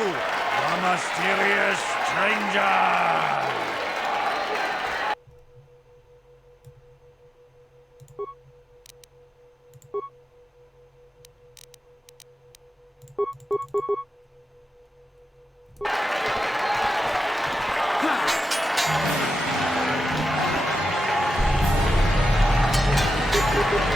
the mysterious stranger.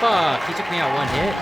Fuck, he took me out one hit.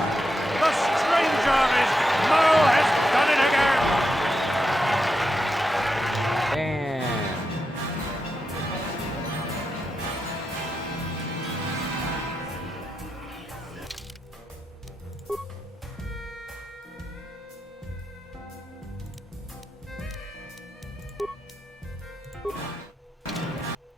The stranger is Mo has done it again. Damn.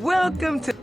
Welcome to...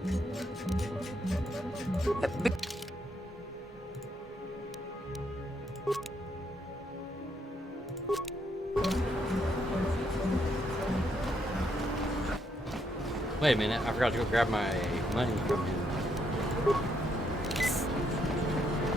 Wait a minute, I forgot to go grab my money from him.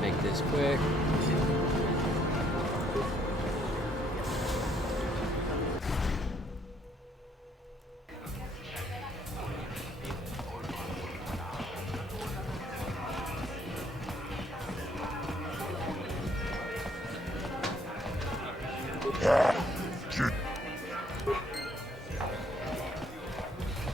Make this quick.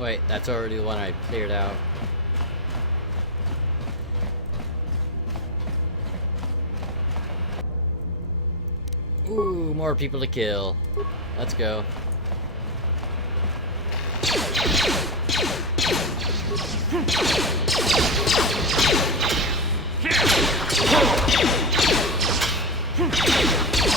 Wait, that's already the one I cleared out. Ooh, more people to kill. Let's go.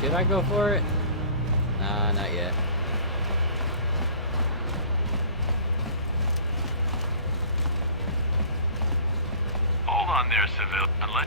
Should I go for it? Nah, not yet. Oh, there, civil. Unless...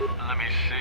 Let me see.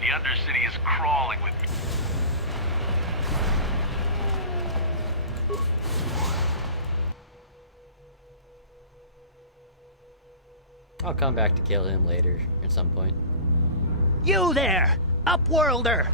The Undercity is crawling with me. I'll come back to kill him later at some point. You there, Upworlder!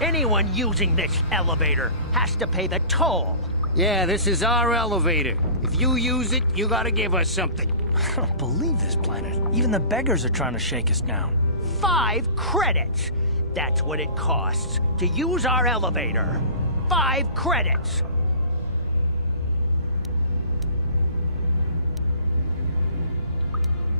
Anyone using this elevator has to pay the toll. Yeah, this is our elevator. If you use it, you gotta give us something. I don't believe this planet. Even the beggars are trying to shake us down. 5 credits! That's what it costs to use our elevator. 5 credits!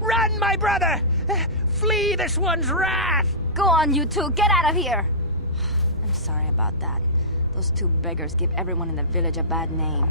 Run, my brother! Flee this one's wrath! Go on, you two. Get out of here. I'm sorry about that. Those 2 beggars give everyone in the village a bad name.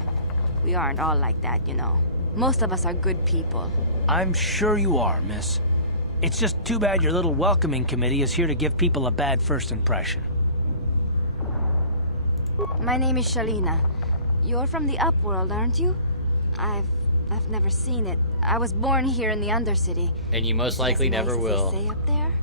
We aren't all like that, you know. Most of us are good people. I'm sure you are, miss. It's just too bad your little welcoming committee is here to give people a bad first impression. My name is Shalina. You're from the Upworld, aren't you? I've never seen it. I was born here in the Undercity. And you most likely never will. As nice as they say up there?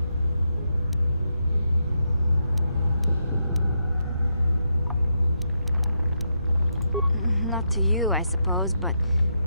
Not to you, I suppose, but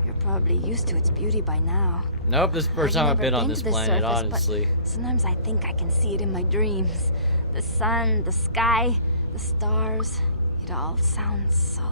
you're probably used to its beauty by now. Nope, this is the first time I've been on this planet, surface, honestly. Sometimes I think I can see it in my dreams. The sun, the sky, the stars. It all sounds so...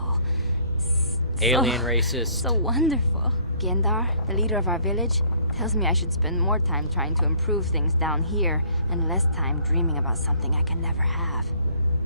Alien racist. So wonderful. Gendar, the leader of our village, tells me I should spend more time trying to improve things down here and less time dreaming about something I can never have.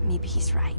Maybe he's right.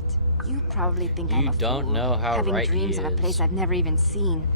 You probably think I'm a fool, don't know how having right dreams he of a is. place I've never even seen.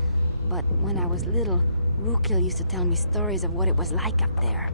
But when I was little, Rukil used to tell me stories of what it was like up there.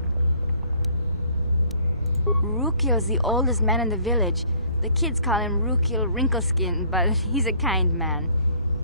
Rukil's the oldest man in the village. The kids call him Rukil Wrinkleskin, but he's a kind man.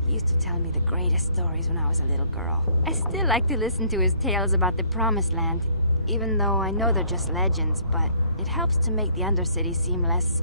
He used to tell me the greatest stories when I was a little girl. I still like to listen to his tales about the Promised Land, even though I know they're just legends, but it helps to make the Undercity seem less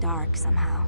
dark somehow.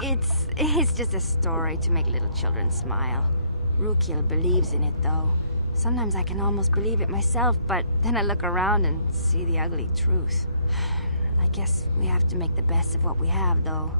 It's just a story to make little children smile. Rukil believes in it, though. Sometimes I can almost believe it myself, but then I look around and see the ugly truth. I guess we have to make the best of what we have, though.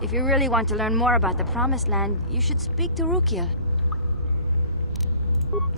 If you really want to learn more about the Promised Land, you should speak to Rukil.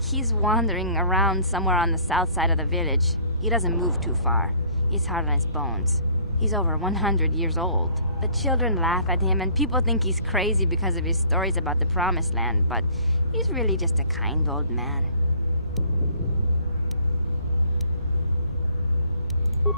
He's wandering around somewhere on the south side of the village. He doesn't move too far. He's hard on his bones. He's over 100 years old. The children laugh at him, and people think he's crazy because of his stories about the Promised Land, but he's really just a kind old man.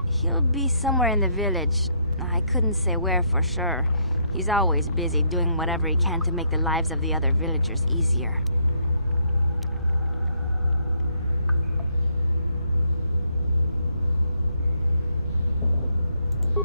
He'll be somewhere in the village. I couldn't say where for sure. He's always busy doing whatever he can to make the lives of the other villagers easier.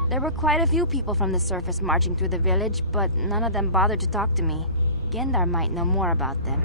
There were quite a few people from the surface marching through the village, but none of them bothered to talk to me. Gendar might know more about them.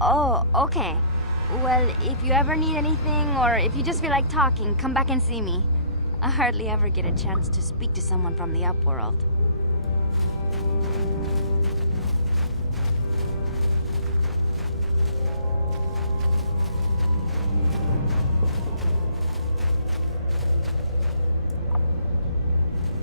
Oh, okay. Well, if you ever need anything, or if you just feel like talking, come back and see me. I hardly ever get a chance to speak to someone from the Upworld.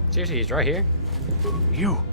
Seriously, he's right here. You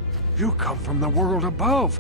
come from the world above.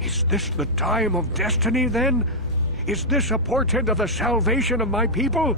Is this the time of destiny, then? Is this a portent of the salvation of my people?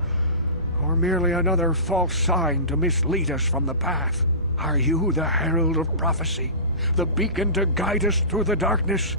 Or merely another false sign to mislead us from the path? Are you the herald of prophecy? The beacon to guide us through the darkness?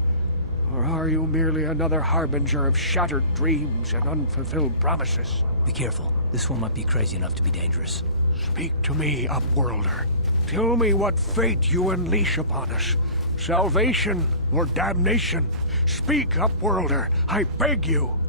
Or are you merely another harbinger of shattered dreams and unfulfilled promises? Be careful. This one might be crazy enough to be dangerous. Speak to me, Upworlder. Tell me what fate you unleash upon us. Salvation or damnation? Speak, Upworlder, I beg you.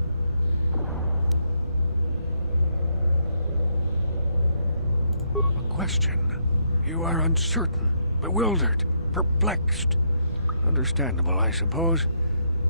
A question. You are uncertain, bewildered, perplexed. Understandable, I suppose.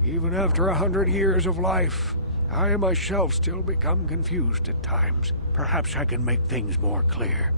Even after 100 years of life, I myself still become confused at times. Perhaps I can make things more clear.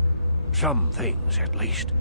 Some things, at least.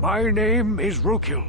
My name is Rukil,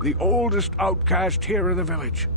the oldest outcast here in the village.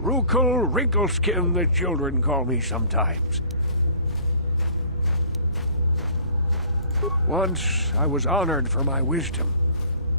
Rukil Wrinkleskin, the children call me sometimes. Once, I was honored for my wisdom.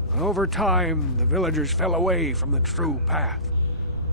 But over time, the villagers fell away from the true path.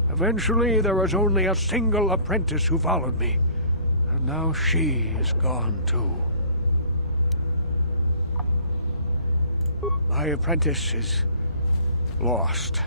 Eventually, there was only a single apprentice who followed me. And now she is gone too. My apprentice is lost.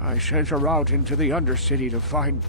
I sent her out into the Undercity to find...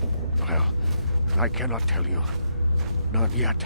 Well, I cannot tell you. Not yet.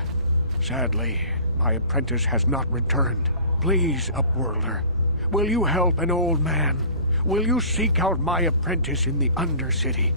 Sadly, my apprentice has not returned. Please, Upworlder, will you help an old man? Will you seek out my apprentice in the Undercity?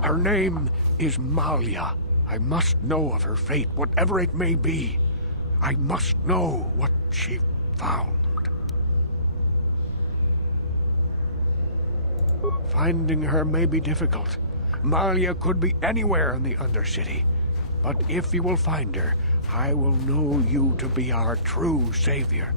Her name is Malia. I must know of her fate, whatever it may be. I must know what she found. Finding her may be difficult. Malia could be anywhere in the Undercity. But if you will find her, I will know you to be our true savior.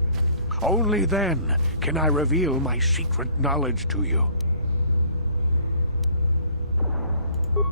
Only then can I reveal my secret knowledge to you.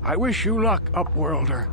I wish you luck, Upworlder.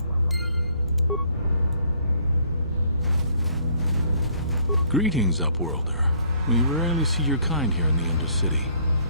Greetings, Upworlder. We rarely see your kind here in the Undercity.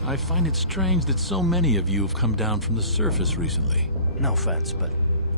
I find it strange that so many of you have come down from the surface recently. No offense, but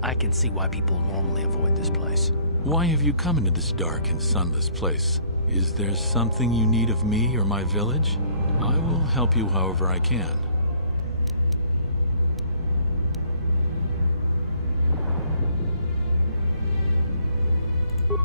I can see why people normally avoid this place. Why have you come into this dark and sunless place? Is there something you need of me or my village? I will help you however I can.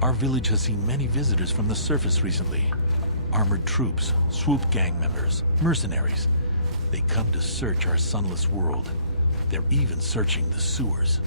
Our village has seen many visitors from the surface recently. Armored troops, swoop gang members, mercenaries. They come to search our sunless world. They're even searching the sewers.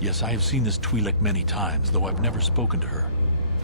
Yes, I have seen this Twi'lek many times, though I've never spoken to her.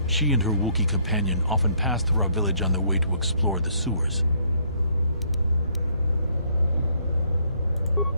She and her Wookiee companion often pass through our village on their way to explore the sewers.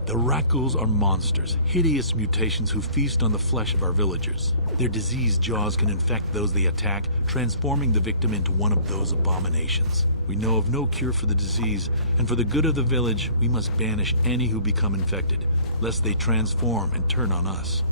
The Rakghouls are monsters, hideous mutations who feast on the flesh of our villagers. Their diseased jaws can infect those they attack, transforming the victim into one of those abominations. We know of no cure for the disease, and for the good of the village, we must banish any who become infected, lest they transform and turn on us.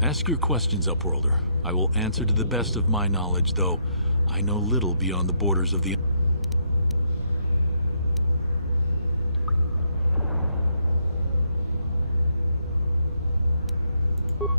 Ask your questions, Upworlder. I will answer to the best of my knowledge, though I know little beyond the borders of the...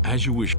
As you wish.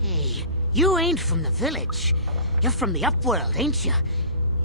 Hey, you ain't from the village. You're from the Upworld, ain't you?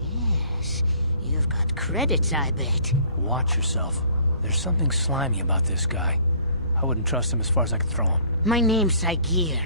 Yes, you've got credits, I bet. Watch yourself. There's something slimy about this guy. I wouldn't trust him as far as I could throw him. My name's Saigir.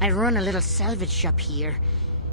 I run a little salvage shop here.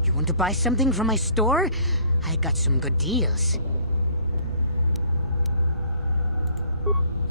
You want to buy something from my store? I got some good deals.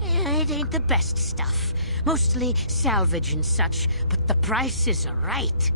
It ain't the best stuff. Mostly salvage and such, but the prices are right.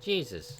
Jesus.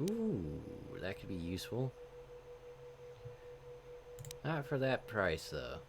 Ooh, that could be useful. Not for that price, though.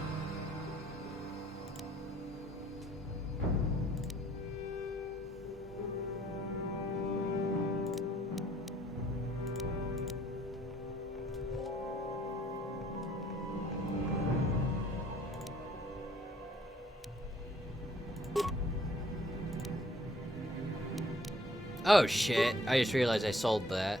Oh shit, I just realized I sold that.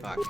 Fuck.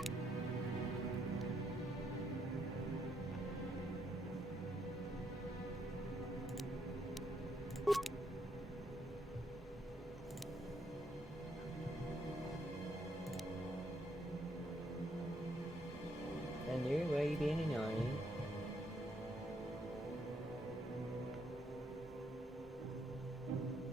Thunder, why are you being annoying?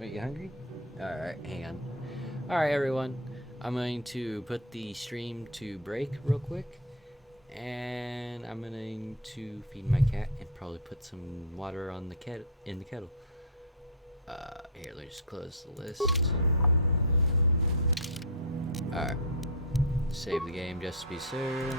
Wait, you hungry? Alright, hang on. Alright, everyone. I'm going to put the stream to break real quick. And I'm going to feed my cat and probably put some water on the in the kettle. Here, let me just close the list. Alright. Save the game just to be sure.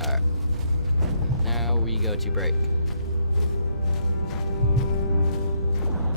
Alright. Now we go to break.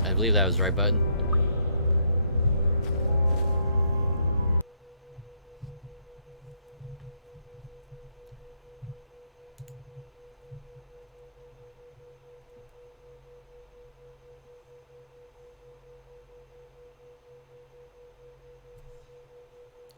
I believe that was the right button.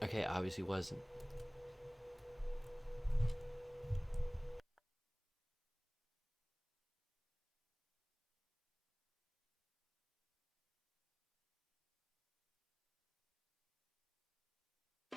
Okay, obviously wasn't.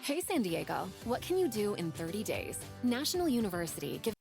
Hey San Diego, what can you do in 30 days? National University gives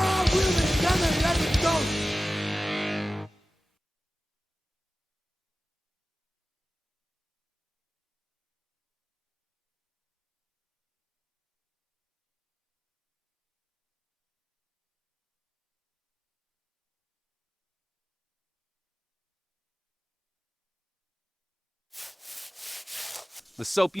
The soap you...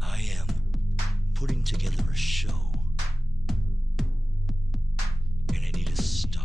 I am putting together a show. And I need a star.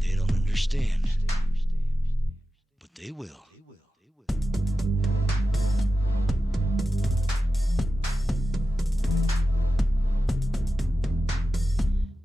They don't understand. But they will.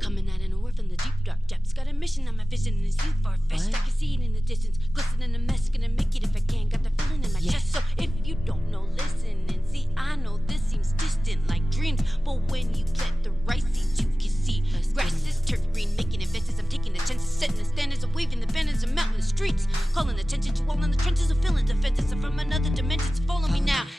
Coming out of nowhere from the deep dark depths. Got a mission on my vision and it's too far-fetched. I can see it in the distance. Glistening a mess, gonna make it if I can. Got the feeling in my chest. So if you don't know, listen and see. I know this seems distant like dreams. But when you plant the right seeds, you can see. Grass is turning green, making advances. I'm taking the chances, setting the standards. I'm waving the banners and mounting the streets. Calling attention to all in the trenches who feeling defenses. I'm from another dimension, so follow me now.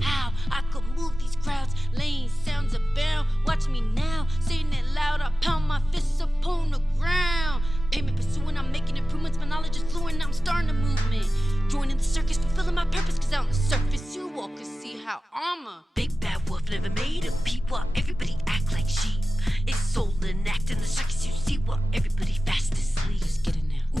How I could move these crowds, laying sounds abound. Watch me now, saying it loud. I pound my fists upon the ground. Payment pursuing, I'm making improvements. My knowledge is fluent, now I'm starting a movement. Joining the circus, fulfilling my purpose. Cause out on the surface, you all can see how I'm a big bad wolf. Never made of peep while everybody act like sheep. It's soul and act in the circus, you see while everybody fast asleep. Just get it now.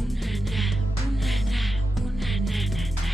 Ooh na na, ooh na na, ooh na na na na.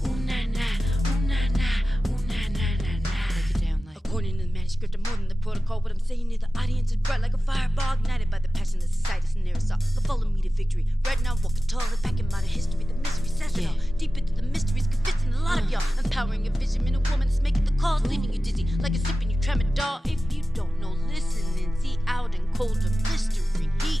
Ooh na na, ooh na na, ooh na na na na. Break it down like. According to the manuscript, I'm more than the protocol. What I'm saying to the audience is bright like a fireball, ignited by the passion that's inside us and near us all. But follow me to victory. Right now, walking tall and back in modern history. The mystery says it all. Deep into the mysteries, convincing a lot of y'all. Empowering a vision in a woman that's making the calls, leaving you dizzy like a sipping you tramadol. If you don't know, listen and see out in colder blistering heat.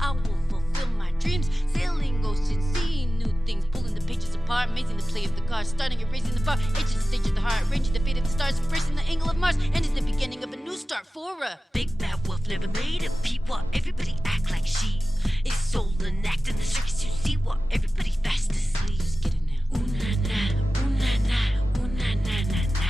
I will fulfill my dreams, sailing oceans, seeing new things, pulling the pages apart, amazing the play of the cards, starting erasing the far edges, the stage of the heart, arranging the fate of the stars, embracing the angle of Mars, and it's the beginning of a new start for a big bad wolf. Never made of peep while everybody act like sheep. It's soul and act in the circus, you see while everybody fast asleep. Just get it now. Ooh na na, ooh na na, ooh na na na na.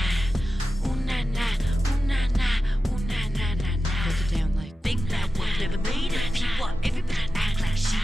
Ooh na na, ooh na na, ooh na na na na. Break it down like big bad wolf. Never made of peep while everybody act like sheep.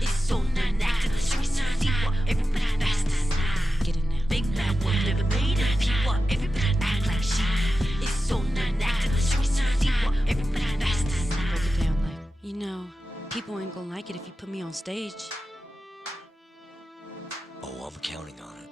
It's soul and act in the circus, you see while everybody fast asleep. Get it now. Big bad wolf. Never made of peep while everybody act like sheep. It's soul and act in the circus, you see while everybody fast asleep. Break it down like, you know, people ain't gonna like it if you put me on stage. Oh, I'm counting on it.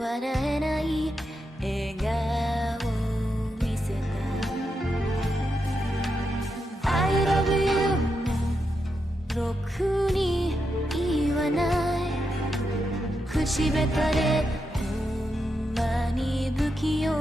笑えない笑顔を見せた I love you もろくに言わない口下手でほんまに不器用な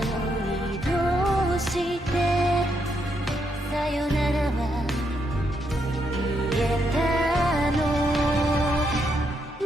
のにどうしてさよならは言えたの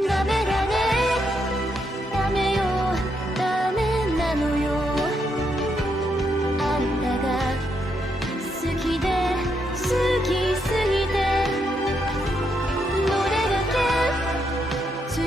ダメだねダメよダメなのよあんたが好きで好きすぎてどれだけ強い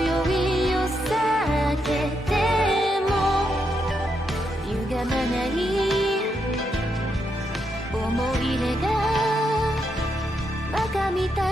を避けても歪まない思い出がバカみたい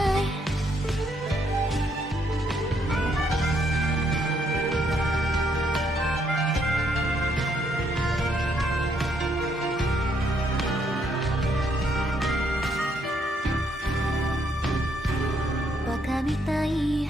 バカみたい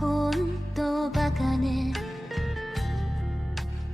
ほんとバカね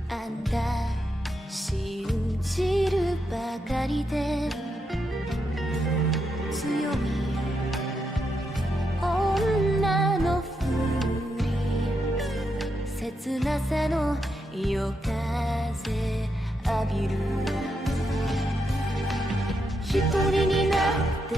あんた信じるばかりで強い女のふり切なさの夜風浴びる一人になって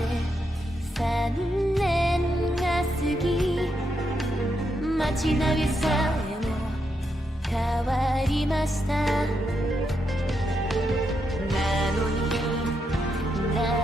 3年が過ぎ街並みさえも変わりましたな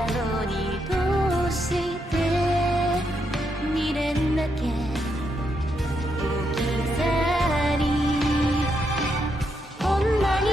のにどうして未練だけ置き去りほんまに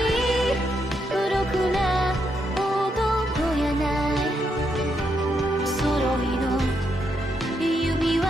孤独な男やない揃いの指輪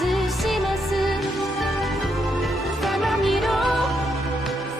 外します様見ろ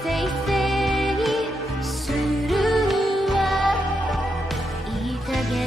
せいせいするいい加減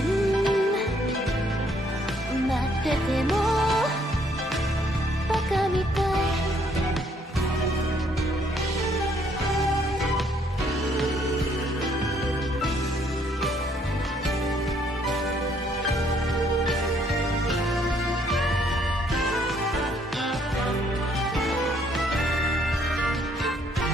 待っててもバカみたい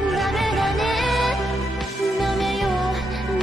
ダメだねダメよ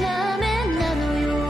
ダメなのよ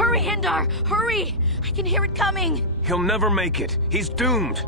Hurry, Hindar! Hurry! I can hear it coming! He'll never make it. He's doomed.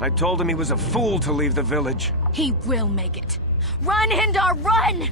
I told him he was a fool to leave the village. He will make it. Run, Hindar, run!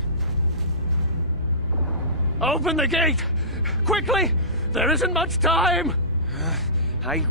Open the gate! Quickly! There isn't much time! I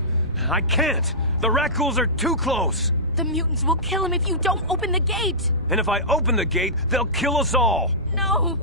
can't. The Rakghouls are too close. The mutants will kill him if you don't open the gate! And if I open the gate, they'll kill us all. No!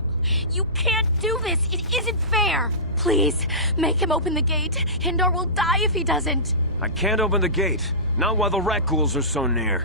You can't do this! It isn't fair! Please, make him open the gate. Hindar will die if he doesn't. I can't open the gate. Not while the Rakghouls are so near.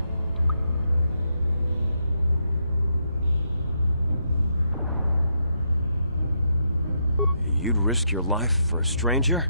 You'd risk your life for a stranger?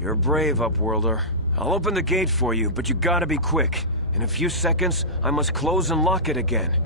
You're brave, Upworlder. I'll open the gate for you, but you gotta be quick. In a few seconds, I must close and lock it again.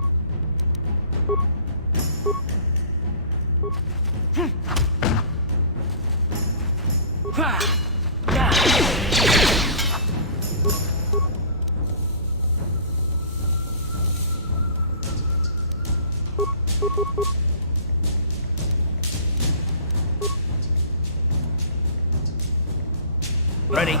Ready?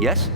Yes?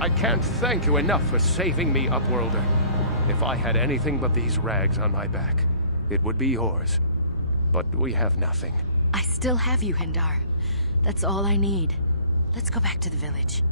I can't thank you enough for saving me, Upworlder. If I had anything but these rags on my back, it would be yours. But we have nothing. I still have you, Hindar. That's all I need. Let's go back to the village.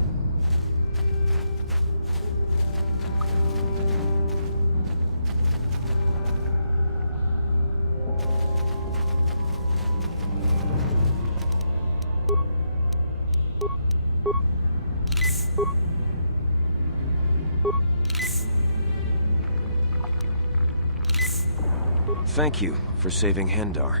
Thank you for saving Hindar.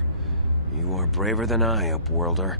You are braver than I, Upworlder.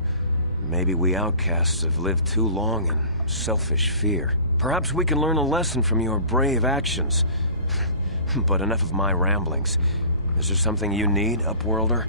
Maybe we outcasts have lived too long in selfish fear. Perhaps we can learn a lesson from your brave actions. But enough of my ramblings. Is there something you need, Upworlder?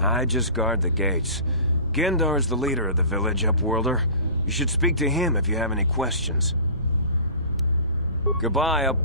I just guard the gates. Gendar's the leader of the village, Upworlder. You should speak to him if you have any questions. Goodbye, Up...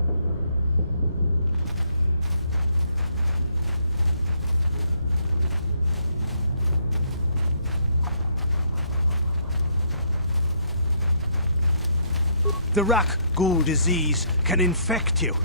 The Rakghoul disease can infect you.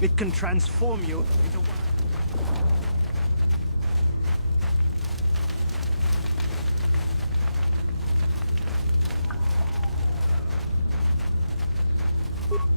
It can transform you into...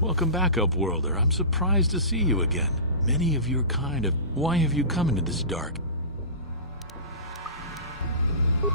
Welcome back, Upworlder. I'm surprised to see you again. Many of your kind have... Why have you come into this dark?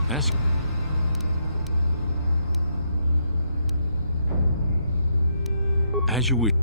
Ask... As you wish.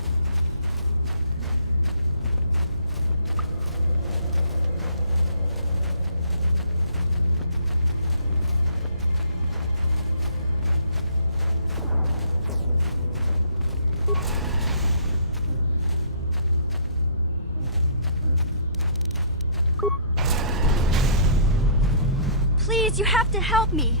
Please, you have to help me.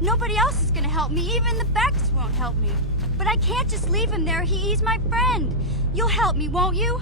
Nobody else is gonna help me. Even the Becks won't help me. But I can't just leave him there. He's my friend. You'll help me, won't you?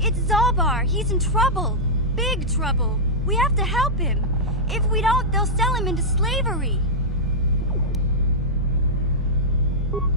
It's Zalbar. He's in trouble. Big trouble. We have to help him. If we don't, they'll sell him into slavery.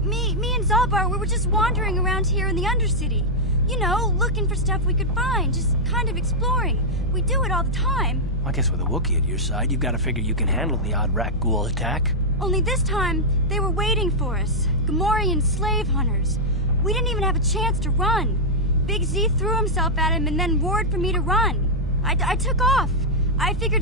Me and Zalbar, we were just wandering around here in the Undercity. You know, looking for stuff we could find, just kind of exploring. We do it all the time. I guess with a Wookiee at your side, you've got to figure you can handle the odd rat ghoul attack. Only this time, they were waiting for us. Gamorrean slave hunters. We didn't even have a chance to run. Big Z threw himself at him and then roared for me to run. I took off. I figured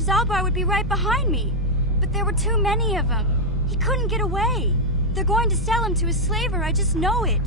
Zalbar would be right behind me. But there were too many of them. He couldn't get away. They're going to sell him to a slaver, I just know it.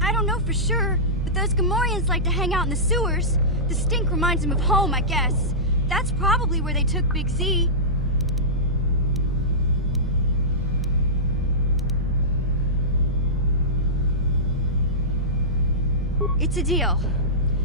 I don't know for sure, but those Gamorreans like to hang out in the sewers. The stink reminds them of home, I guess. That's probably where they took Big Z. It's a deal.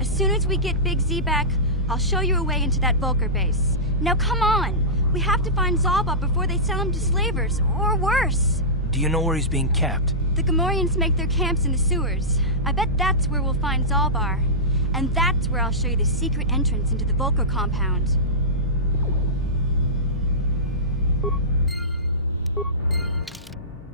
As soon as we get Big Z back, I'll show you a way into that Vulcar base. Now come on! We have to find Zalba before they sell him to slavers, or worse. Do you know where he's being kept? The Gamorreans make their camps in the sewers. I bet that's where we'll find Zalbar. And that's where I'll show you the secret entrance into the Vulcar compound.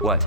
What?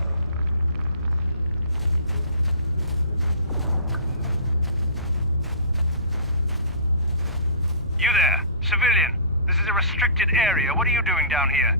You there, civilian. This is a restricted area. What are you doing down here?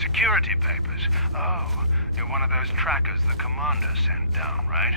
Security papers. Oh, you're one of those trackers the commander sent down, right?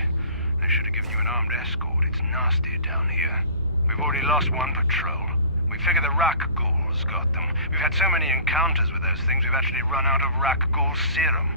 They should have given you an armed escort. It's nasty down here. We've already lost one patrol. We figure the Rak ghouls got them. We've had so many encounters with those things, we've actually run out of Rak ghoul serum.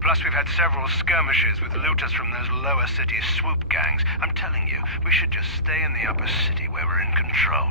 Plus, we've had several skirmishes with looters from those lower city swoop gangs. I'm telling you, we should just stay in the upper city where we're in control.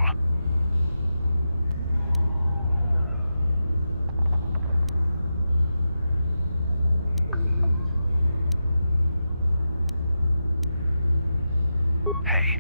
Hey,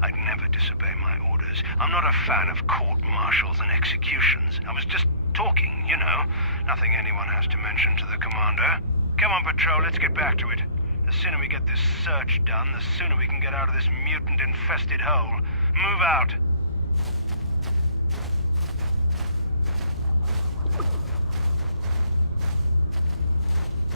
I'd never disobey my orders. I'm not a fan of court-martials and executions. I was just talking, you know. Nothing anyone has to mention to the commander. Come on, Patrol, let's get back to it. The sooner we get this search done, the sooner we can get out of this mutant-infested hole. Move out.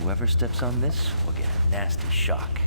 Whoever steps on this will get a nasty shock.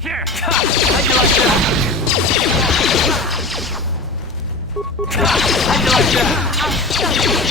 Here! How'd you like that? How'd you like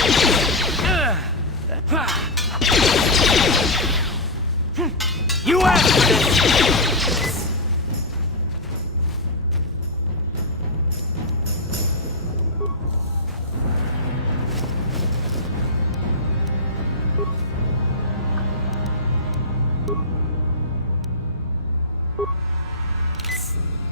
that? You asked for this!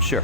Sure.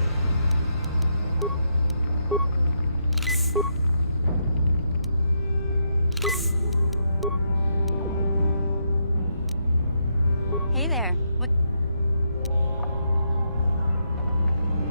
Hey there. What?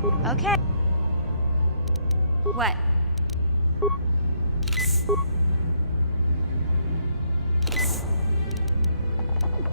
Okay. What?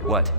What?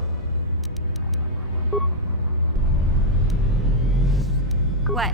What?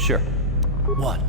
Sure. What?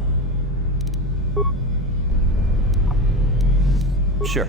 Sure.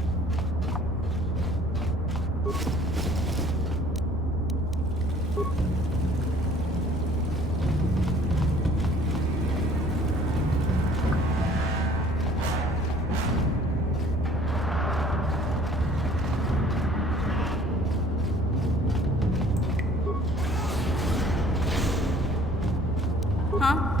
Huh?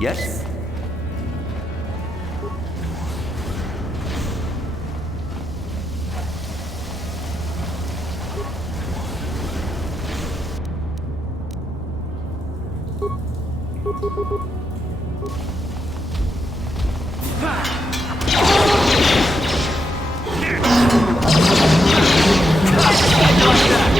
Yes?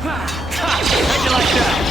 How'd you like that?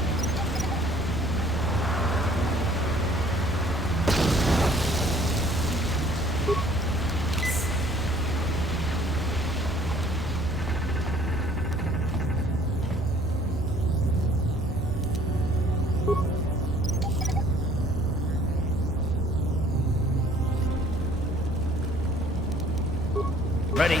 Ready?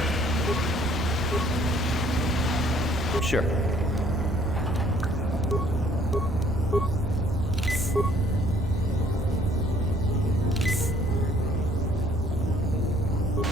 Sure.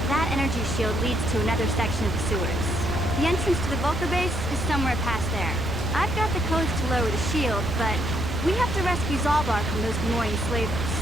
That energy shield leads to another section of the sewers. The entrance to the Vulcan base is somewhere past there. I've got the codes to lower the shield, but we have to rescue Zalbar from those annoying slavers.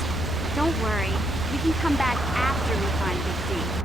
Don't worry, we can come back after we find Big D.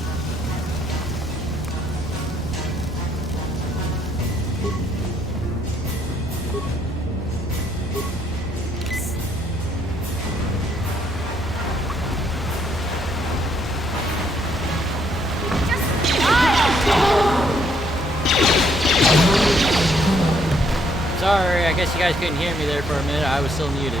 Sorry, I guess you guys couldn't hear me there for a minute. I was still muted.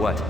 What?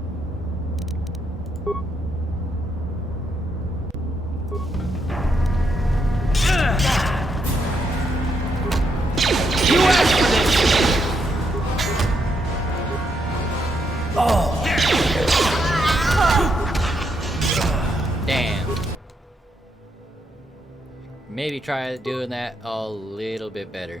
Maybe try doing that a little bit better.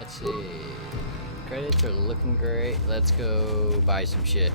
Let's see. Credits are looking great. Let's go buy some shit.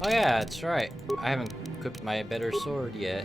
Oh yeah, that's right. I haven't equipped my better sword yet.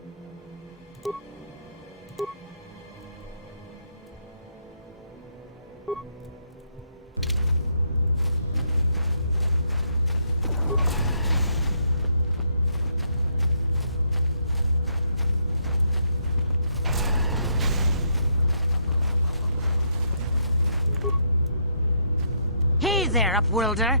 there, Upworlder.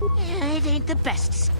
It ain't the best.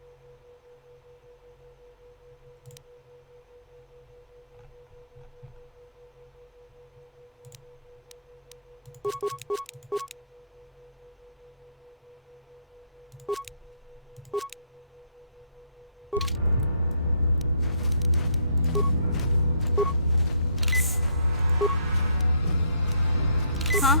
Huh?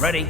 Ready?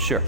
Sure.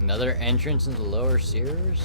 Another entrance into the lower sewers?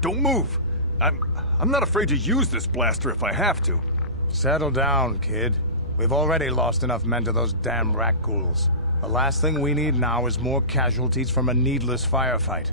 Don't move. I'm not afraid to use this blaster if I have to. Settle down, kid. We've already lost enough men to those damn rat ghouls. The last thing we need now is more casualties from a needless firefight.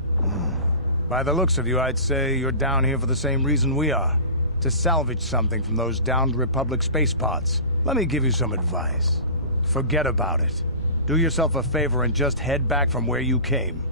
By the looks of you, I'd say you're down here for the same reason we are. To salvage something from those downed Republic space pods. Let me give you some advice. Forget about it. Do yourself a favor and just head back from where you came.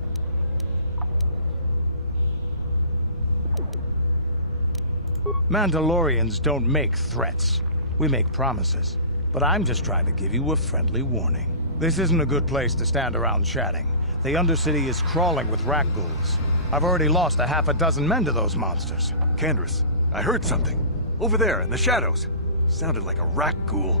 Mandalorians don't make threats. We make promises. But I'm just trying to give you a friendly warning. This isn't a good place to stand around chatting. The Undercity is crawling with rat ghouls. I've already lost a half a dozen men to those monsters. Candace, I heard something. Over there, in the shadows. Sounded like a rat ghoul.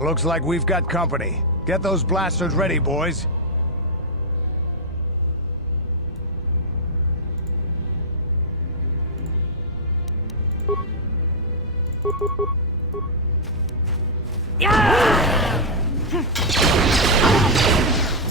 Looks like we've got company. Get those blasters ready, boys.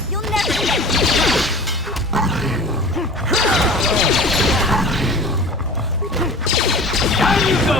You'll never get Down you go!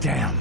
Damn.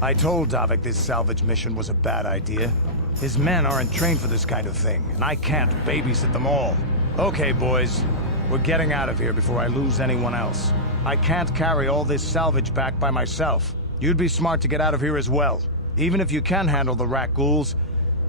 I told Davik this salvage mission was a bad idea. His men aren't trained for this kind of thing, and I can't babysit them all. Okay, boys. We're getting out of here before I lose anyone else. I can't carry all this salvage back by myself. You'd be smart to get out of here as well. Even if you can handle the rat ghouls,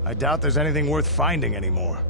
I doubt there's anything worth finding anymore.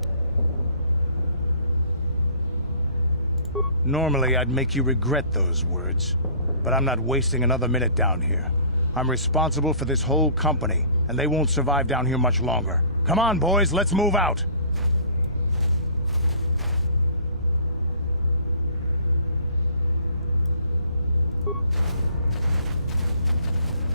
Normally, I'd make you regret those words, but I'm not wasting another minute down here. I'm responsible for this whole company, and they won't survive down here much longer. Come on, boys, let's move out!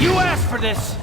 You asked for this!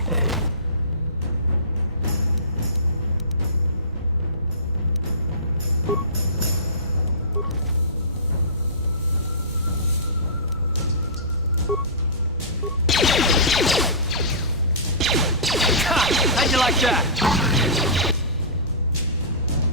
How'd you like that?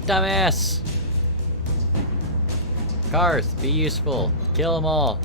Dumbass! Garth, be useful. Kill them all.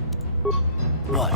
What?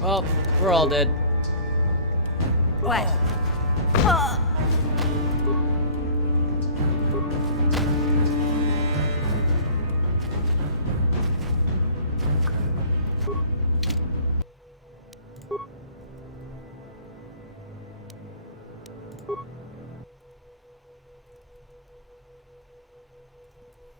Well, we're all dead. What?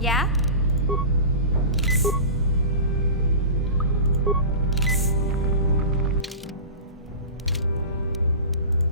Yeah?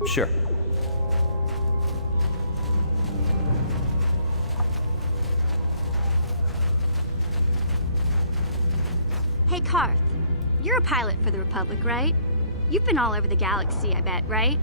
Sure. Hey, Karth. You're a pilot for the Republic, right? You've been all over the galaxy, I bet, right?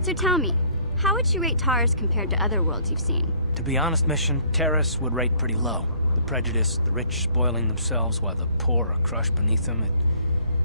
So tell me, how would you rate Tars compared to other worlds you've seen? To be honest, Mission, Terrace would rate pretty low. The prejudice, the rich spoiling themselves while the poor are crushed beneath them,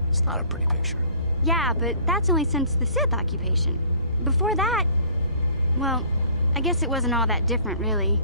it's not a pretty picture. Yeah, but that's only since the Sith occupation. Before that, well, I guess it wasn't all that different, really.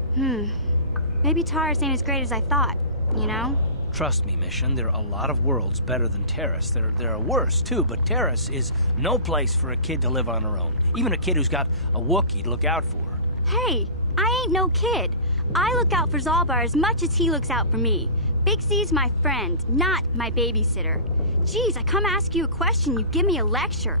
Maybe Tars ain't as great as I thought, you know? Trust me, Mission, there are a lot of worlds better than Terrace. There are worse, too, but Terrace is no place for a kid to live on her own. Even a kid who's got a Wookiee to look out for. Hey, I ain't no kid. I look out for Zalbar as much as he looks out for me. Big C's my friend, not my babysitter. Geez, I come ask you a question, you give me a lecture.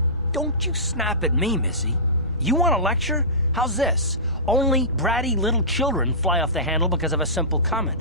Don't you snap at me, Missy. You want a lecture? How's this? Only bratty little children fly off the handle because of a simple comment.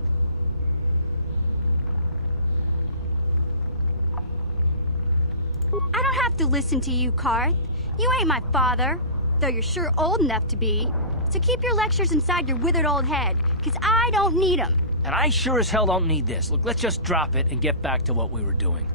I don't have to listen to you, Karth. You ain't my father, though you're sure old enough to be. So keep your lectures inside your withered old head, because I don't need them. And I sure as hell don't need this. Look, let's just drop it and get back to what we were doing.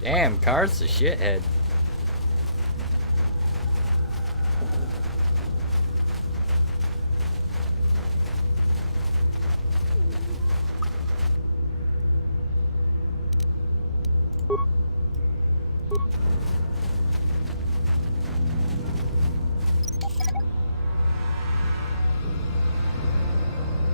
Damn, Karth's a shithead.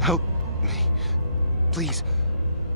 Help me. Please.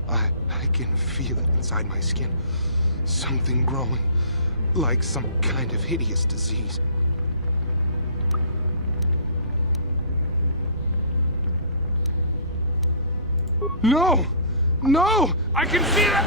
I can feel it inside my skin. Something growing. Like some kind of hideous disease. No! No! I can feel it!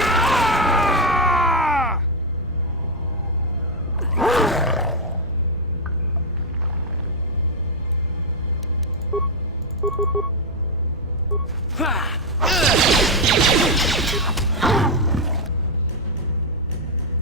Ah!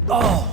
Oh!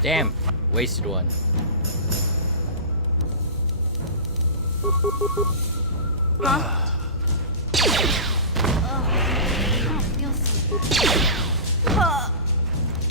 Damn, wasted one. Huh?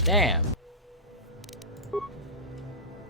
Damn. Well,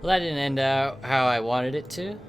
that didn't end out how I wanted it to.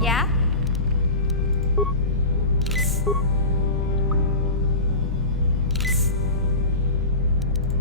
Yeah?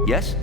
Yes?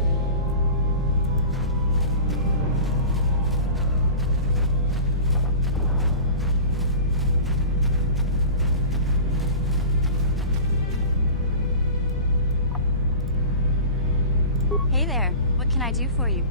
Hey there, what can I do for you?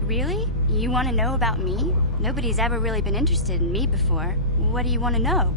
Really? You want to know about me? Nobody's ever really been interested in me before. What do you want to know?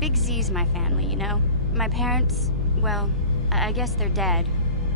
Big Z's my family, you know? My parents, well, I guess they're dead.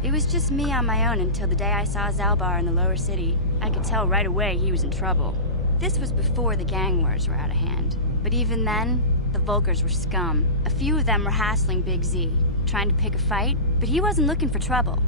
It was just me on my own until the day I saw Zalbar in the lower city. I could tell right away he was in trouble. This was before the gang wars were out of hand. But even then, the Volkers were scum. A few of them were hassling Big Z, trying to pick a fight, but he wasn't looking for trouble.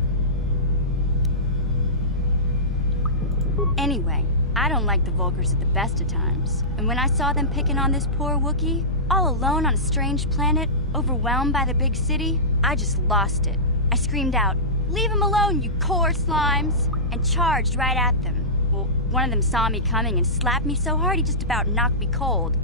Anyway, I don't like the Volkers at the best of times. And when I saw them picking on this poor Wookiee, all alone on a strange planet, overwhelmed by the big city, I just lost it. I screamed out, "Leave him alone, you core slimes!" and charged right at them. Well, one of them saw me coming and slapped me so hard he just about knocked me cold.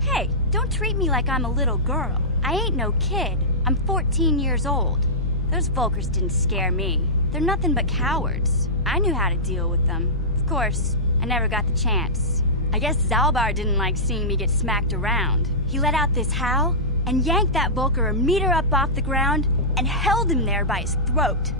Hey, don't treat me like I'm a little girl. I ain't no kid. I'm 14 years old. Those Volkers didn't scare me. They're nothing but cowards. I knew how to deal with them. Of course, I never got the chance. I guess Zalbar didn't like seeing me get smacked around. He let out this howl and yanked that Volker a meter up off the ground and held him there by his throat.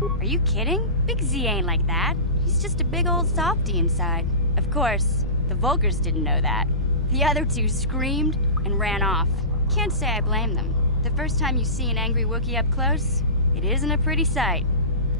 Are you kidding? Big Z ain't like that. He's just a big old softy inside. Of course, the Volkers didn't know that. The other two screamed and ran off. Can't say I blame them. The first time you see an angry Wookiee up close, it isn't a pretty sight.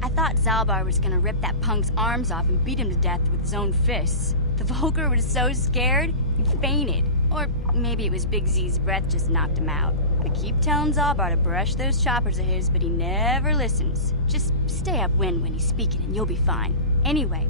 I thought Zalbar was gonna rip that punk's arms off and beat him to death with his own fists. The Volker was so scared, he fainted. Or maybe it was Big Z's breath just knocked him out. I keep telling Zalbar to brush those choppers of his, but he never listens. Just stay upwind when he's speaking and you'll be fine. Anyway,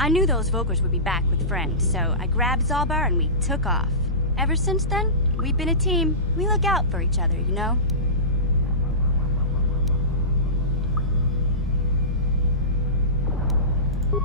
I knew those Volkers would be back with friends, so I grabbed Zalbar and we took off. Ever since then, we've been a team. We look out for each other, you know?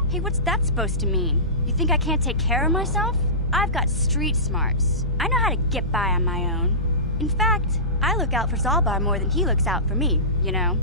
Hey, what's that supposed to mean? You think I can't take care of myself? I've got street smarts. I know how to get by on my own. In fact, I look out for Zalbar more than he looks out for me, you know?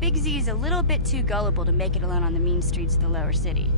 Big Z's a little bit too gullible to make it alone on the mean streets of the lower city.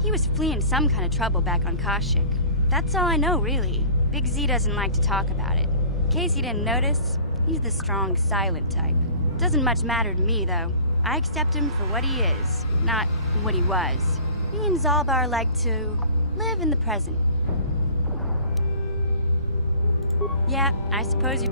He was fleeing some kind of trouble back on Kashyyyk. That's all I know, really. Big Z doesn't like to talk about it. In case you didn't notice, he's the strong, silent type. Doesn't much matter to me, though. I accept him for what he is, not what he was. Me and Zalbar like to live in the present. Yeah, I suppose you...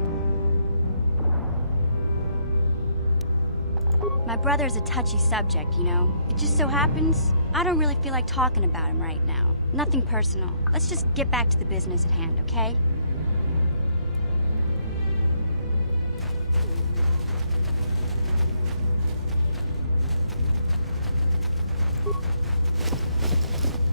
My brother's a touchy subject, you know? It just so happens, I don't really feel like talking about him right now. Nothing personal. Let's just get back to the business at hand, okay?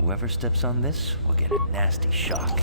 Whoever steps on this will get a nasty shock.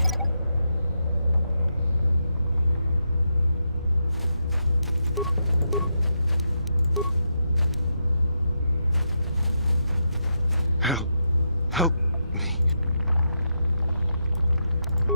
Help me.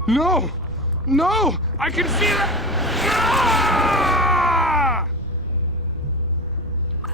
No! No! I can feel it!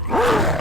Ah!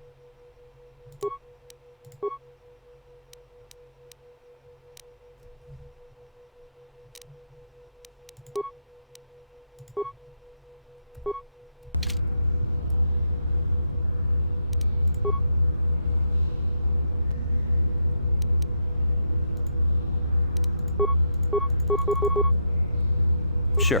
Sure.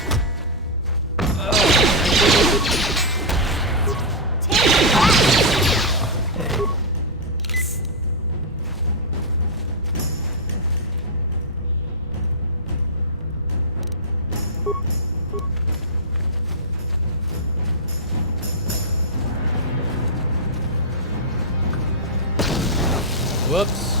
Whoops.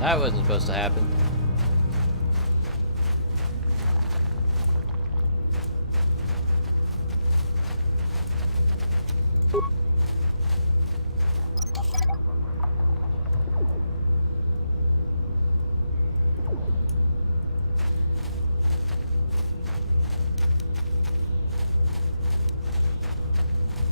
That wasn't supposed to happen.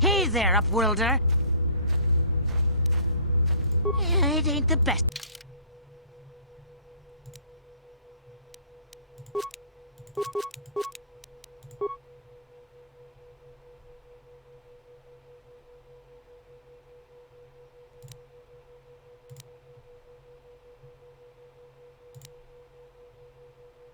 Hey there, Upworlder. It ain't the best.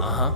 Uh-huh.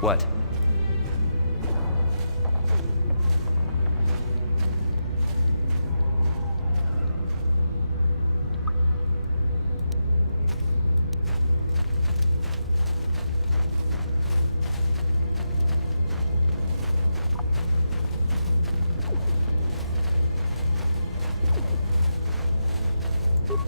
What?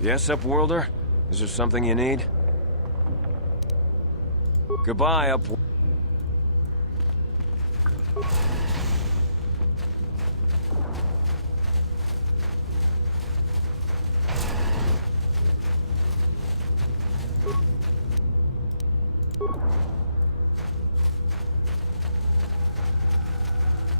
Yes, Upworlder? Is there something you need? Goodbye, Upworlder.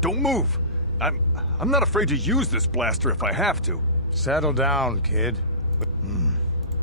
Don't move! I'm not afraid to use this blaster if I have to. Settle down, kid.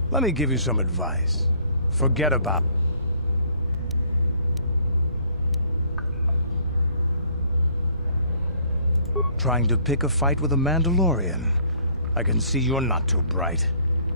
Let me give you some advice. Forget about... trying to pick a fight with a Mandalorian. I can see you're not too bright.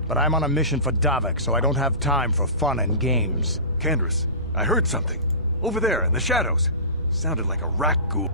But I'm on a mission for Davik, so I don't have time for fun and games. Candace, I heard something. Over there, in the shadows. Sounded like a rat ghoul.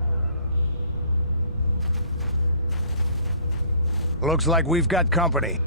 Looks like we've got company.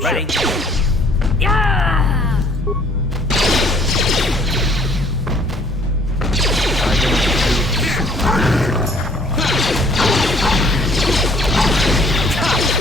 Ready? Yeah!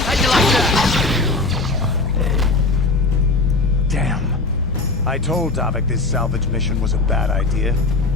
How'd you like that? Damn. I told Davik this salvage mission was a bad idea.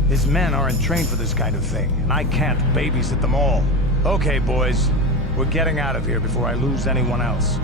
His men aren't trained for this kind of thing, and I can't babysit them all. Okay, boys. We're getting out of here before I lose anyone else.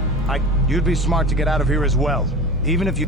You'd be smart to get out of here as well. Even if you...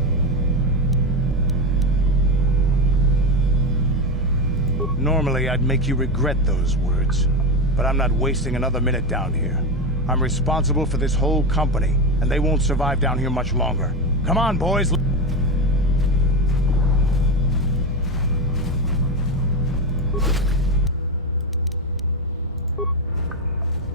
Normally, I'd make you regret those words. But I'm not wasting another minute down here. I'm responsible for this whole company, and they won't survive down here much longer. Come on, boys!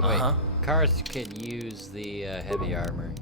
Wait, cars could use the heavy armor.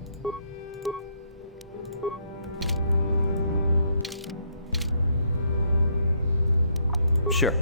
Sure.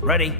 Ready?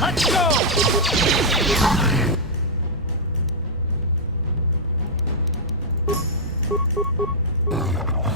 Let's go!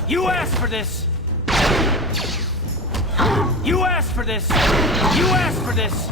You asked for this! You asked for this! You asked for this!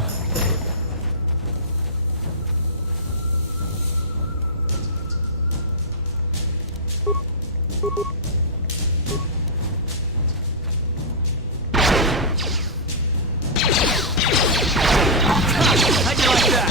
How'd you like that?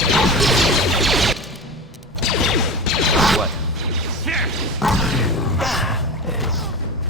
What?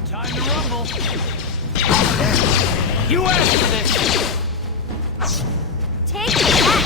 Time to rumble. You asked for this. Take that!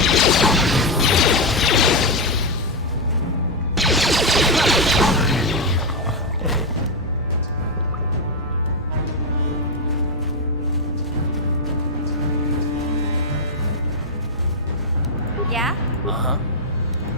Yeah? Uh-huh.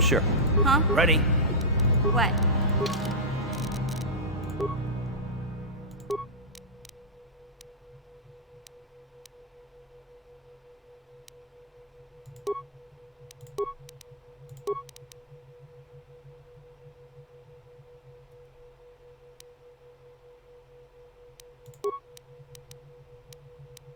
Sure. Huh? Ready? What?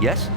Yes?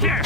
Here.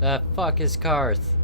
The fuck is Karth?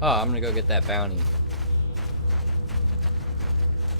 Oh, I'm gonna go get that bounty.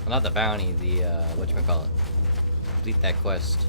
Well, not the bounty, the, whatchamacallit. Complete that quest.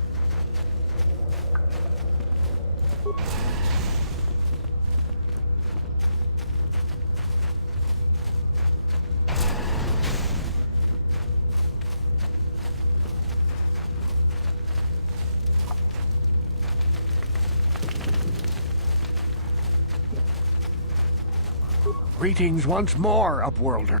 Greetings once more, Upworlder.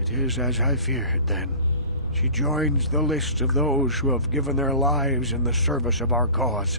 It is as I feared, then. She joins the list of those who have given their lives in the service of our cause.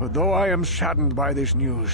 But though I am saddened by this news,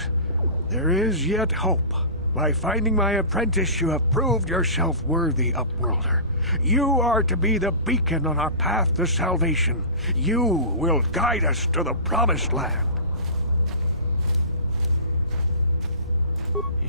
there is yet hope. By finding my apprentice, you have proved yourself worthy, Upworlder. You are to be the beacon on our path to salvation. You will guide us to the Promised Land.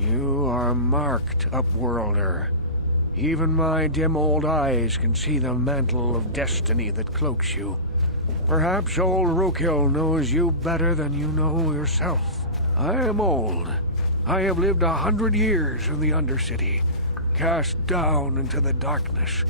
You are marked, Upworlder. Even my dim old eyes can see the mantle of destiny that cloaks you. Perhaps old Rookhill knows you better than you know yourself. I am old. I have lived 100 years in the Undercity, cast down into the darkness.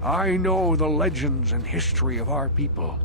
I know the legends and history of our people,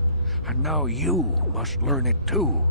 and now you must learn it too.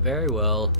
Very well.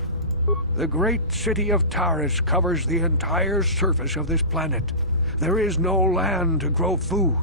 The great city of Taris covers the entire surface of this planet. There is no land to grow food.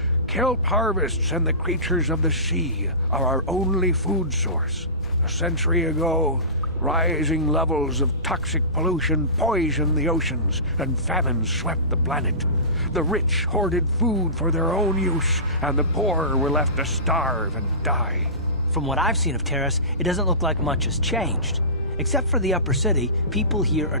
Kelp harvests and the creatures of the sea are our only food source. A century ago, rising levels of toxic pollution poisoned the oceans, and famine swept the planet. The rich hoarded food for their own use, and the poor were left to starve and die. From what I've seen of Terrace, it doesn't look like much has changed. Except for the upper city, people here are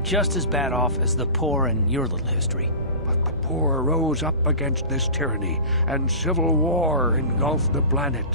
just as bad off as the poor in your little history. But the poor rose up against this tyranny, and civil war engulfed the planet.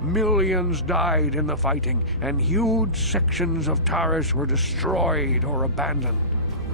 Millions died in the fighting, and huge sections of Taris were destroyed or abandoned.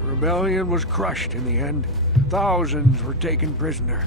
The rebellion was crushed in the end. Thousands were taken prisoner.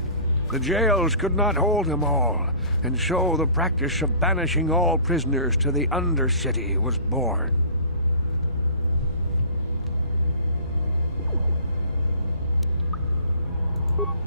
The jails could not hold them all, and so the practice of banishing all prisoners to the Undercity was born.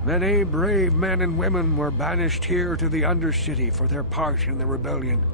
Many brave men and women were banished here to the Undercity for their part in the rebellion.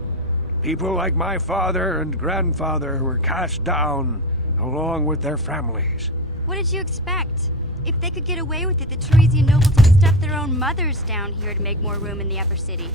People like my father and grandfather were cast down, along with their families. What did you expect? If they could get away with it, the Teresian nobles would stuff their own mothers down here to make more room in the upper city.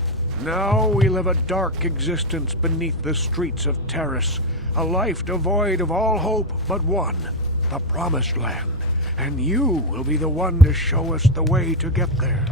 Now we live a dark existence beneath the streets of Taris, a life devoid of all hope but one, the Promised Land. And you will be the one to show us the way to get there.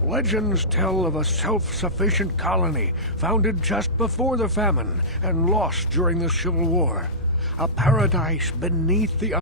Legends tell of a self-sufficient colony founded just before the famine and lost during the Civil War. A paradise beneath the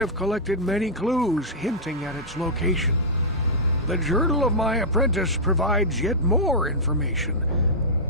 have collected many clues hinting at its location. The journal of my apprentice provides yet more information,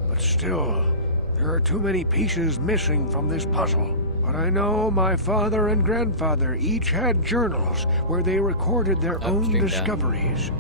but still, there are too many pieces missing from this puzzle. But I know my father and grandfather each had journals where they recorded their own discoveries.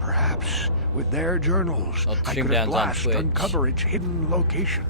Perhaps with their journals, I could at last uncover its hidden location.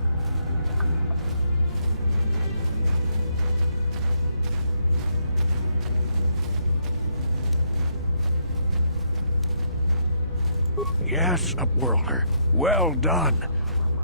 Yes, Upworlder. Well done.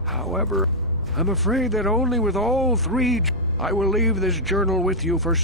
However, I'm afraid that only with all three... I will leave this journal with you for...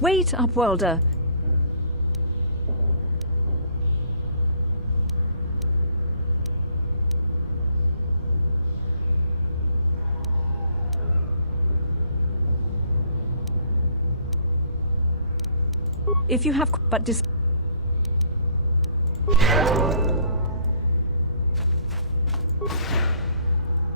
Wait, Upworlder. If you have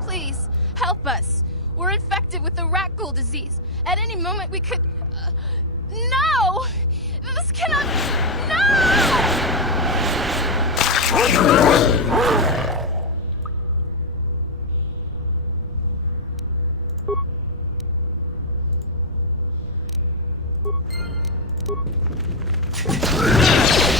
Please, help us. We're infected with the rat ghoul disease. At any moment we could... No! This cannot... No!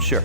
Sure.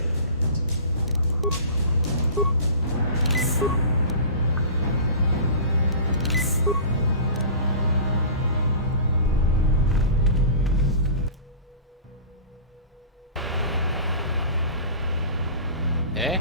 Eh?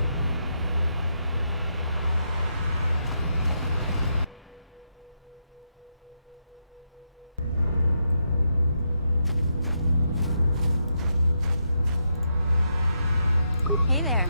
Hey there.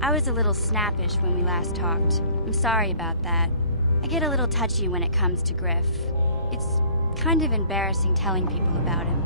I was a little snappish when we last talked. I'm sorry about that. I get a little touchy when it comes to Griff. It's kind of embarrassing telling people about him.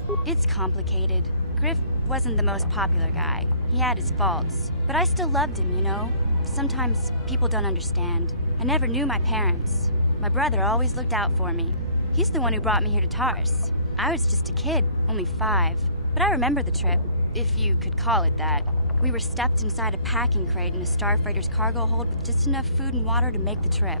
It's complicated. Griff wasn't the most popular guy. He had his faults. But I still loved him, you know? Sometimes people don't understand. I never knew my parents. My brother always looked out for me. He's the one who brought me here to Tars. I was just a kid, only 5. But I remember the trip, if you could call it that. We were stuffed inside a packing crate in a starfreighter's cargo hold with just enough food and water to make the trip.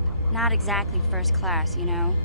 Not exactly first class, you know?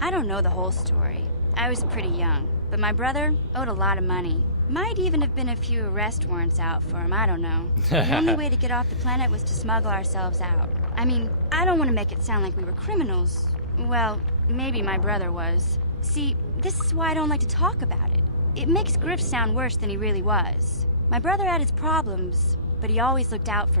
I don't know the whole story. I was pretty young, but my brother owed a lot of money. Might even have been a few arrest warrants out for him, I don't know. The only way to get off the planet was to smuggle ourselves out. I mean, I don't want to make it sound like we were criminals. Well, maybe my brother was. See, this is why I don't like to talk about it. It makes Griff sound worse than he really was. My brother had his problems, but he always looked out for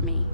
me.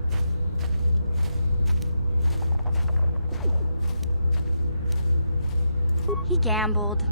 He gambled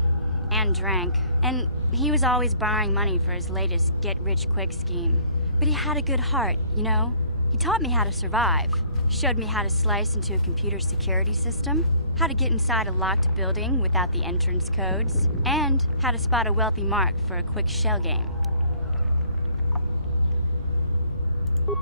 and drank, and he was always borrowing money for his latest get-rich-quick scheme. But he had a good heart, you know? He taught me how to survive, showed me how to slice into a computer security system, how to get inside a locked building without the entrance codes, and how to spot a wealthy mark for a quick shell game.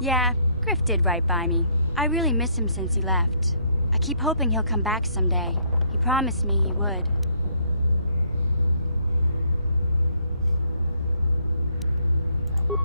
Yeah, Griff did right by me. I really miss him since he left. I keep hoping he'll come back someday. He promised me he would.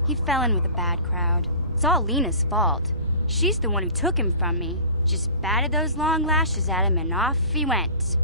He fell in with a bad crowd. It's all Lena's fault. She's the one who took him from me. Just batted those long lashes at him and off he went.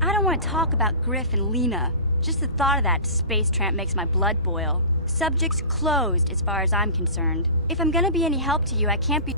I don't want to talk about Griff and Lena. Just the thought of that space tramp makes my blood boil. Subject's closed as far as I'm concerned. If I'm gonna be any help to you, I can't be...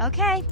Okay.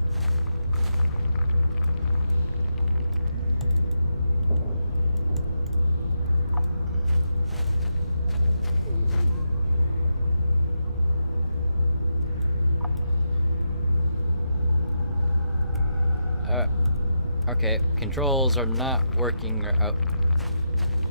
Okay, controls are not working. Oh,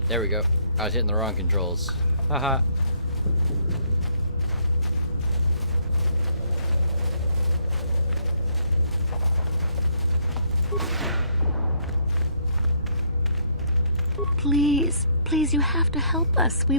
there we go. I was hitting the wrong controls. Haha. Please, please, you have to help us. We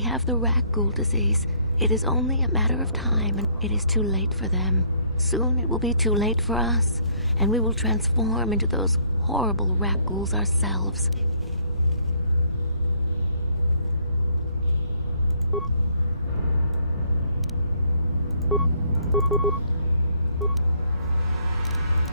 have the rat ghoul disease. It is only a matter of time, and it is too late for them. Soon it will be too late for us, and we will transform into those horrible rat ghouls ourselves.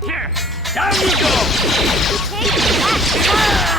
Here, down you go! Take that!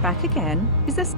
Back again. Is this...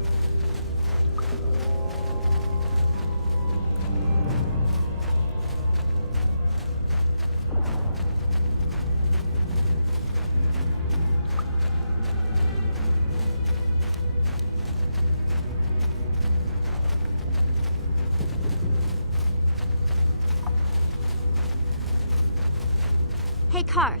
Hey, Karth.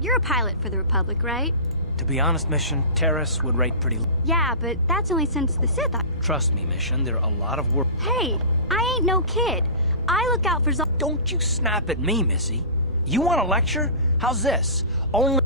You're a pilot for the Republic, right? To be honest, Mission, Terrace would rate pretty... Yeah, but that's only since the Sith. Trust me, Mission, there are a lot of work... Hey, I ain't no kid. I look out for... Don't you snap at me, Missy. You want a lecture? How's this? Only...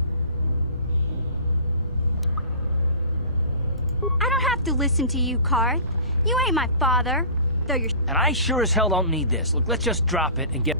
I don't have to listen to you, Karth. You ain't my father. Though you're... And I sure as hell don't need this. Look, let's just drop it and get...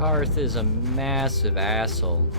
Karth is a massive asshole.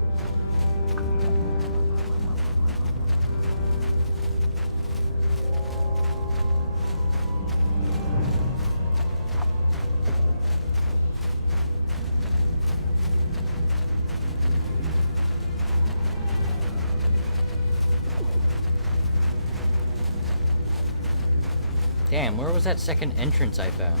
Damn, where was that second entrance I found?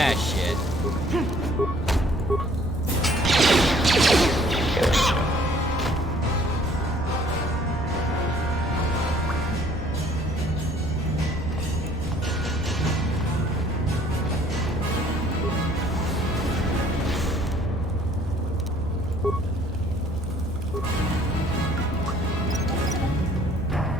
Ah, shit.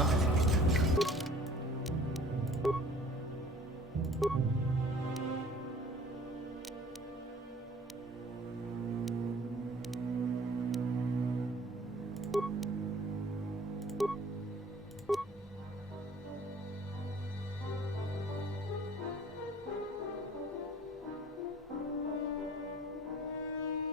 huh?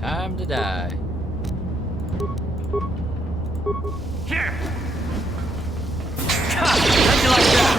Time to die. Here! How'd you like that?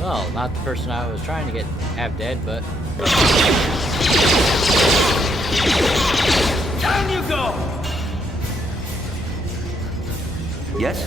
Well, not the person I was trying to have dead, but... Down you go! Yes?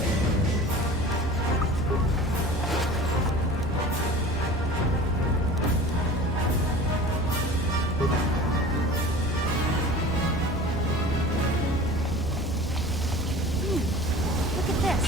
Look at this.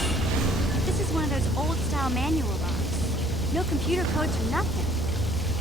This is one of those old-style manual locks. No computer codes or nothing.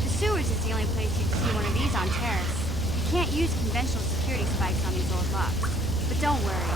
The sewers is the only place you'd see one of these on Terrace. You can't use conventional security spikes on these old locks. But don't worry.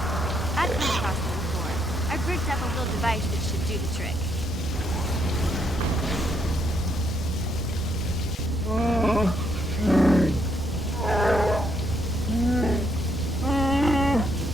I've come across them before. I've rigged up a little device that should do the trick.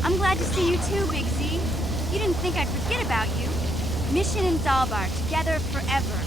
I'm glad to see you too, Big Z. You didn't think I'd forget about you. Mission and Dalbar, together forever.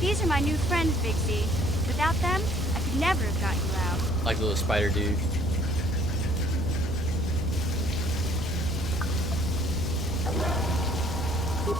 These are my new friends, Big Z. Without them, I could never have got you out. Like the little spider dude. A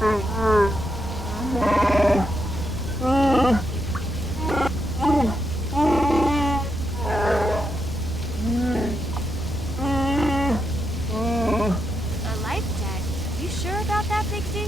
life debt? You sure about that, Big Z?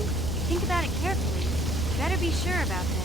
Think about it carefully. You better be sure about this.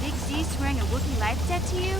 Big Z swearing a Wookiee life debt to you?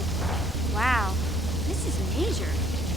Wow, this is major.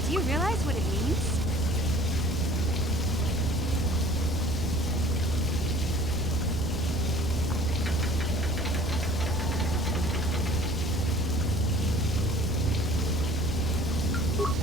Do you realize what it means?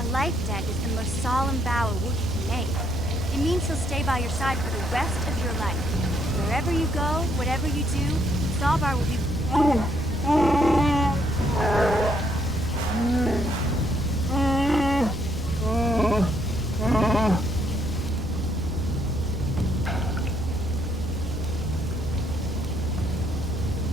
A life debt is the most solemn vow a Wookiee can make. It means he'll stay by your side for the rest of your life. Wherever you go, whatever you do, Zalbar will be...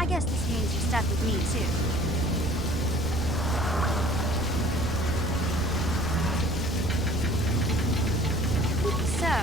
I guess this means you're stuck with me, too. So...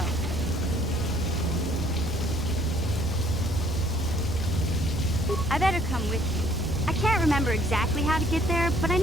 I better come with you. I can't remember exactly how to get there, but I...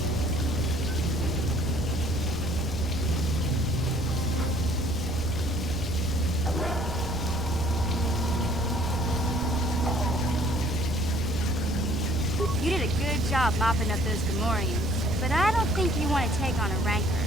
You did a good job mopping up those Gamorreans, but I don't think you want to take on a Ranker.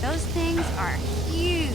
Those things are huge.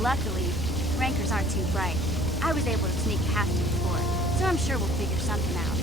Luckily, Rankers aren't too bright. I was able to sneak past them before, so I'm sure we'll figure something out.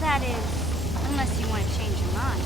That is, unless you want to change your mind.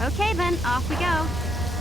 Okay then, off we go.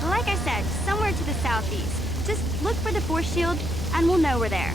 Like I said, somewhere to the southeast. Just look for the force shield, and we'll know we're there.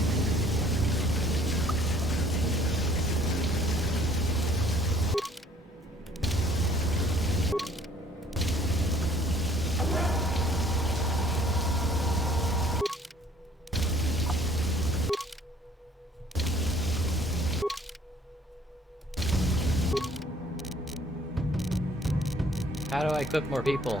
How do I equip more people?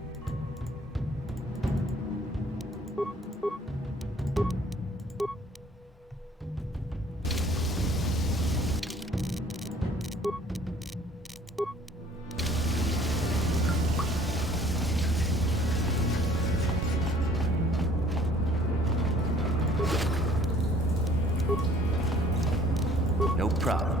No problem.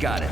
Got it.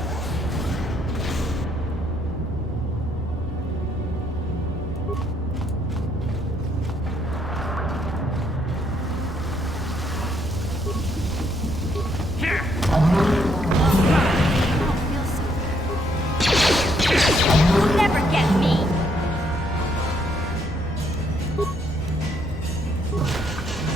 You'll never get me!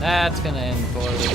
That's gonna end poorly.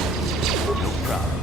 No problem.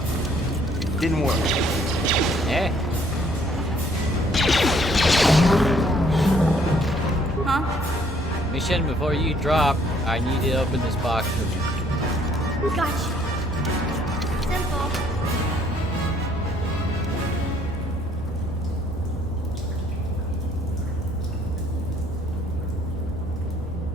Didn't work. Eh? Huh? Mission, before you drop, I need to open this box for me. Gotcha. Simple.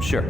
Sure.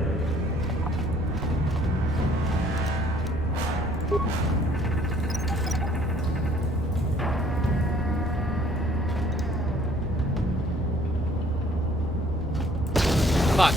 Fuck.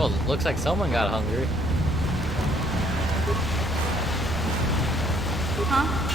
Well, looks like someone got hungry. Huh?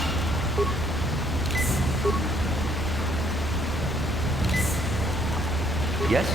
Yes?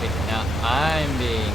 Wait, now I'm being annoying.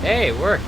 Hey, it worked.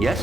Yes?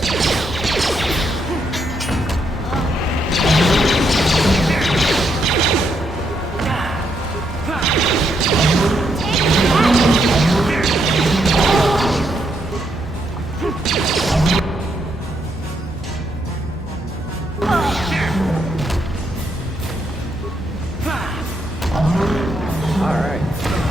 Alright.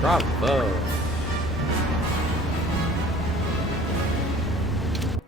Bravo.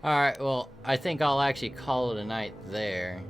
Alright, well, I think I'll actually call it a night there.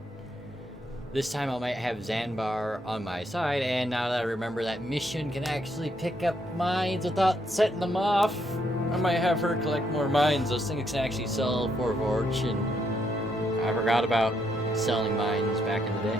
This time I might have Zanbar on my side, and now that I remember that Mission can actually pick up mines without setting them off, I might have her collect more mines. Those things can actually sell for a fortune. I forgot about selling mines back in the day.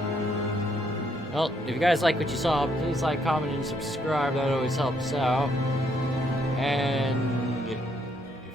Well, if you guys like what you saw, please like, comment, and subscribe. That always helps out. And if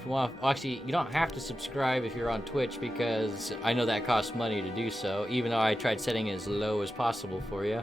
you want, actually, you don't have to subscribe if you're on Twitch, because I know that costs money to do so, even though I tried setting it as low as possible for you.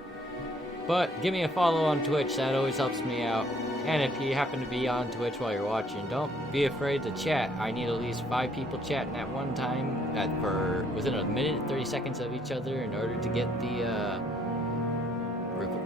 But give me a follow on Twitch. That always helps me out. And if you happen to be on Twitch while you're watching, don't be afraid to chat. I need at least 5 people chatting at one time for within a minute and 30 seconds of each other in order to get the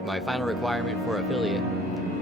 my final requirement for affiliate.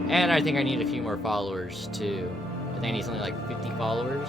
And I think I need a few more followers too. I think I need something like 50 followers.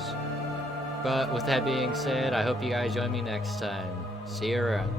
But with that being said, I hope you guys join me next time. See you around.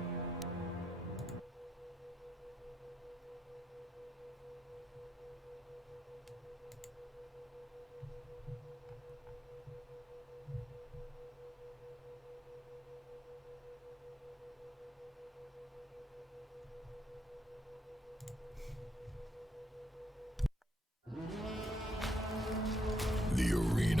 The arena.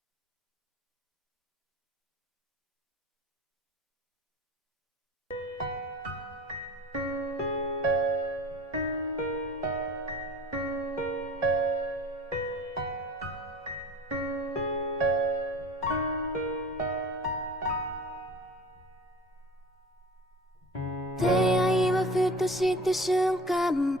出会いはふとした瞬間、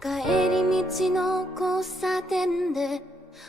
帰り道の交差点で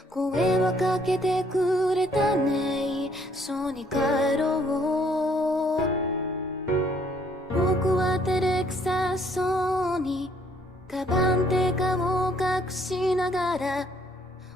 声はかけてくれたね。一緒に帰ろう。僕は照れくさそうにカバン手顔を隠しながら、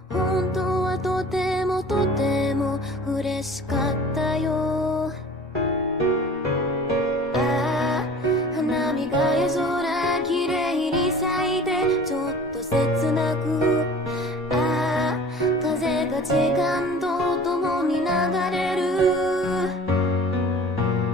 本当はとてもとても嬉しかったよ。ああ、花見が夜空きれいに咲いてちょっと切なく、ああ、風が時間とともに流れる。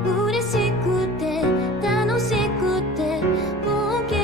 嬉しくて楽しくて冒険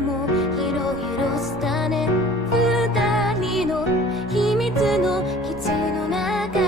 もいろいろしたね。二人の秘密の基地の中、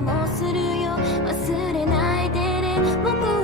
もするよ忘れないでね僕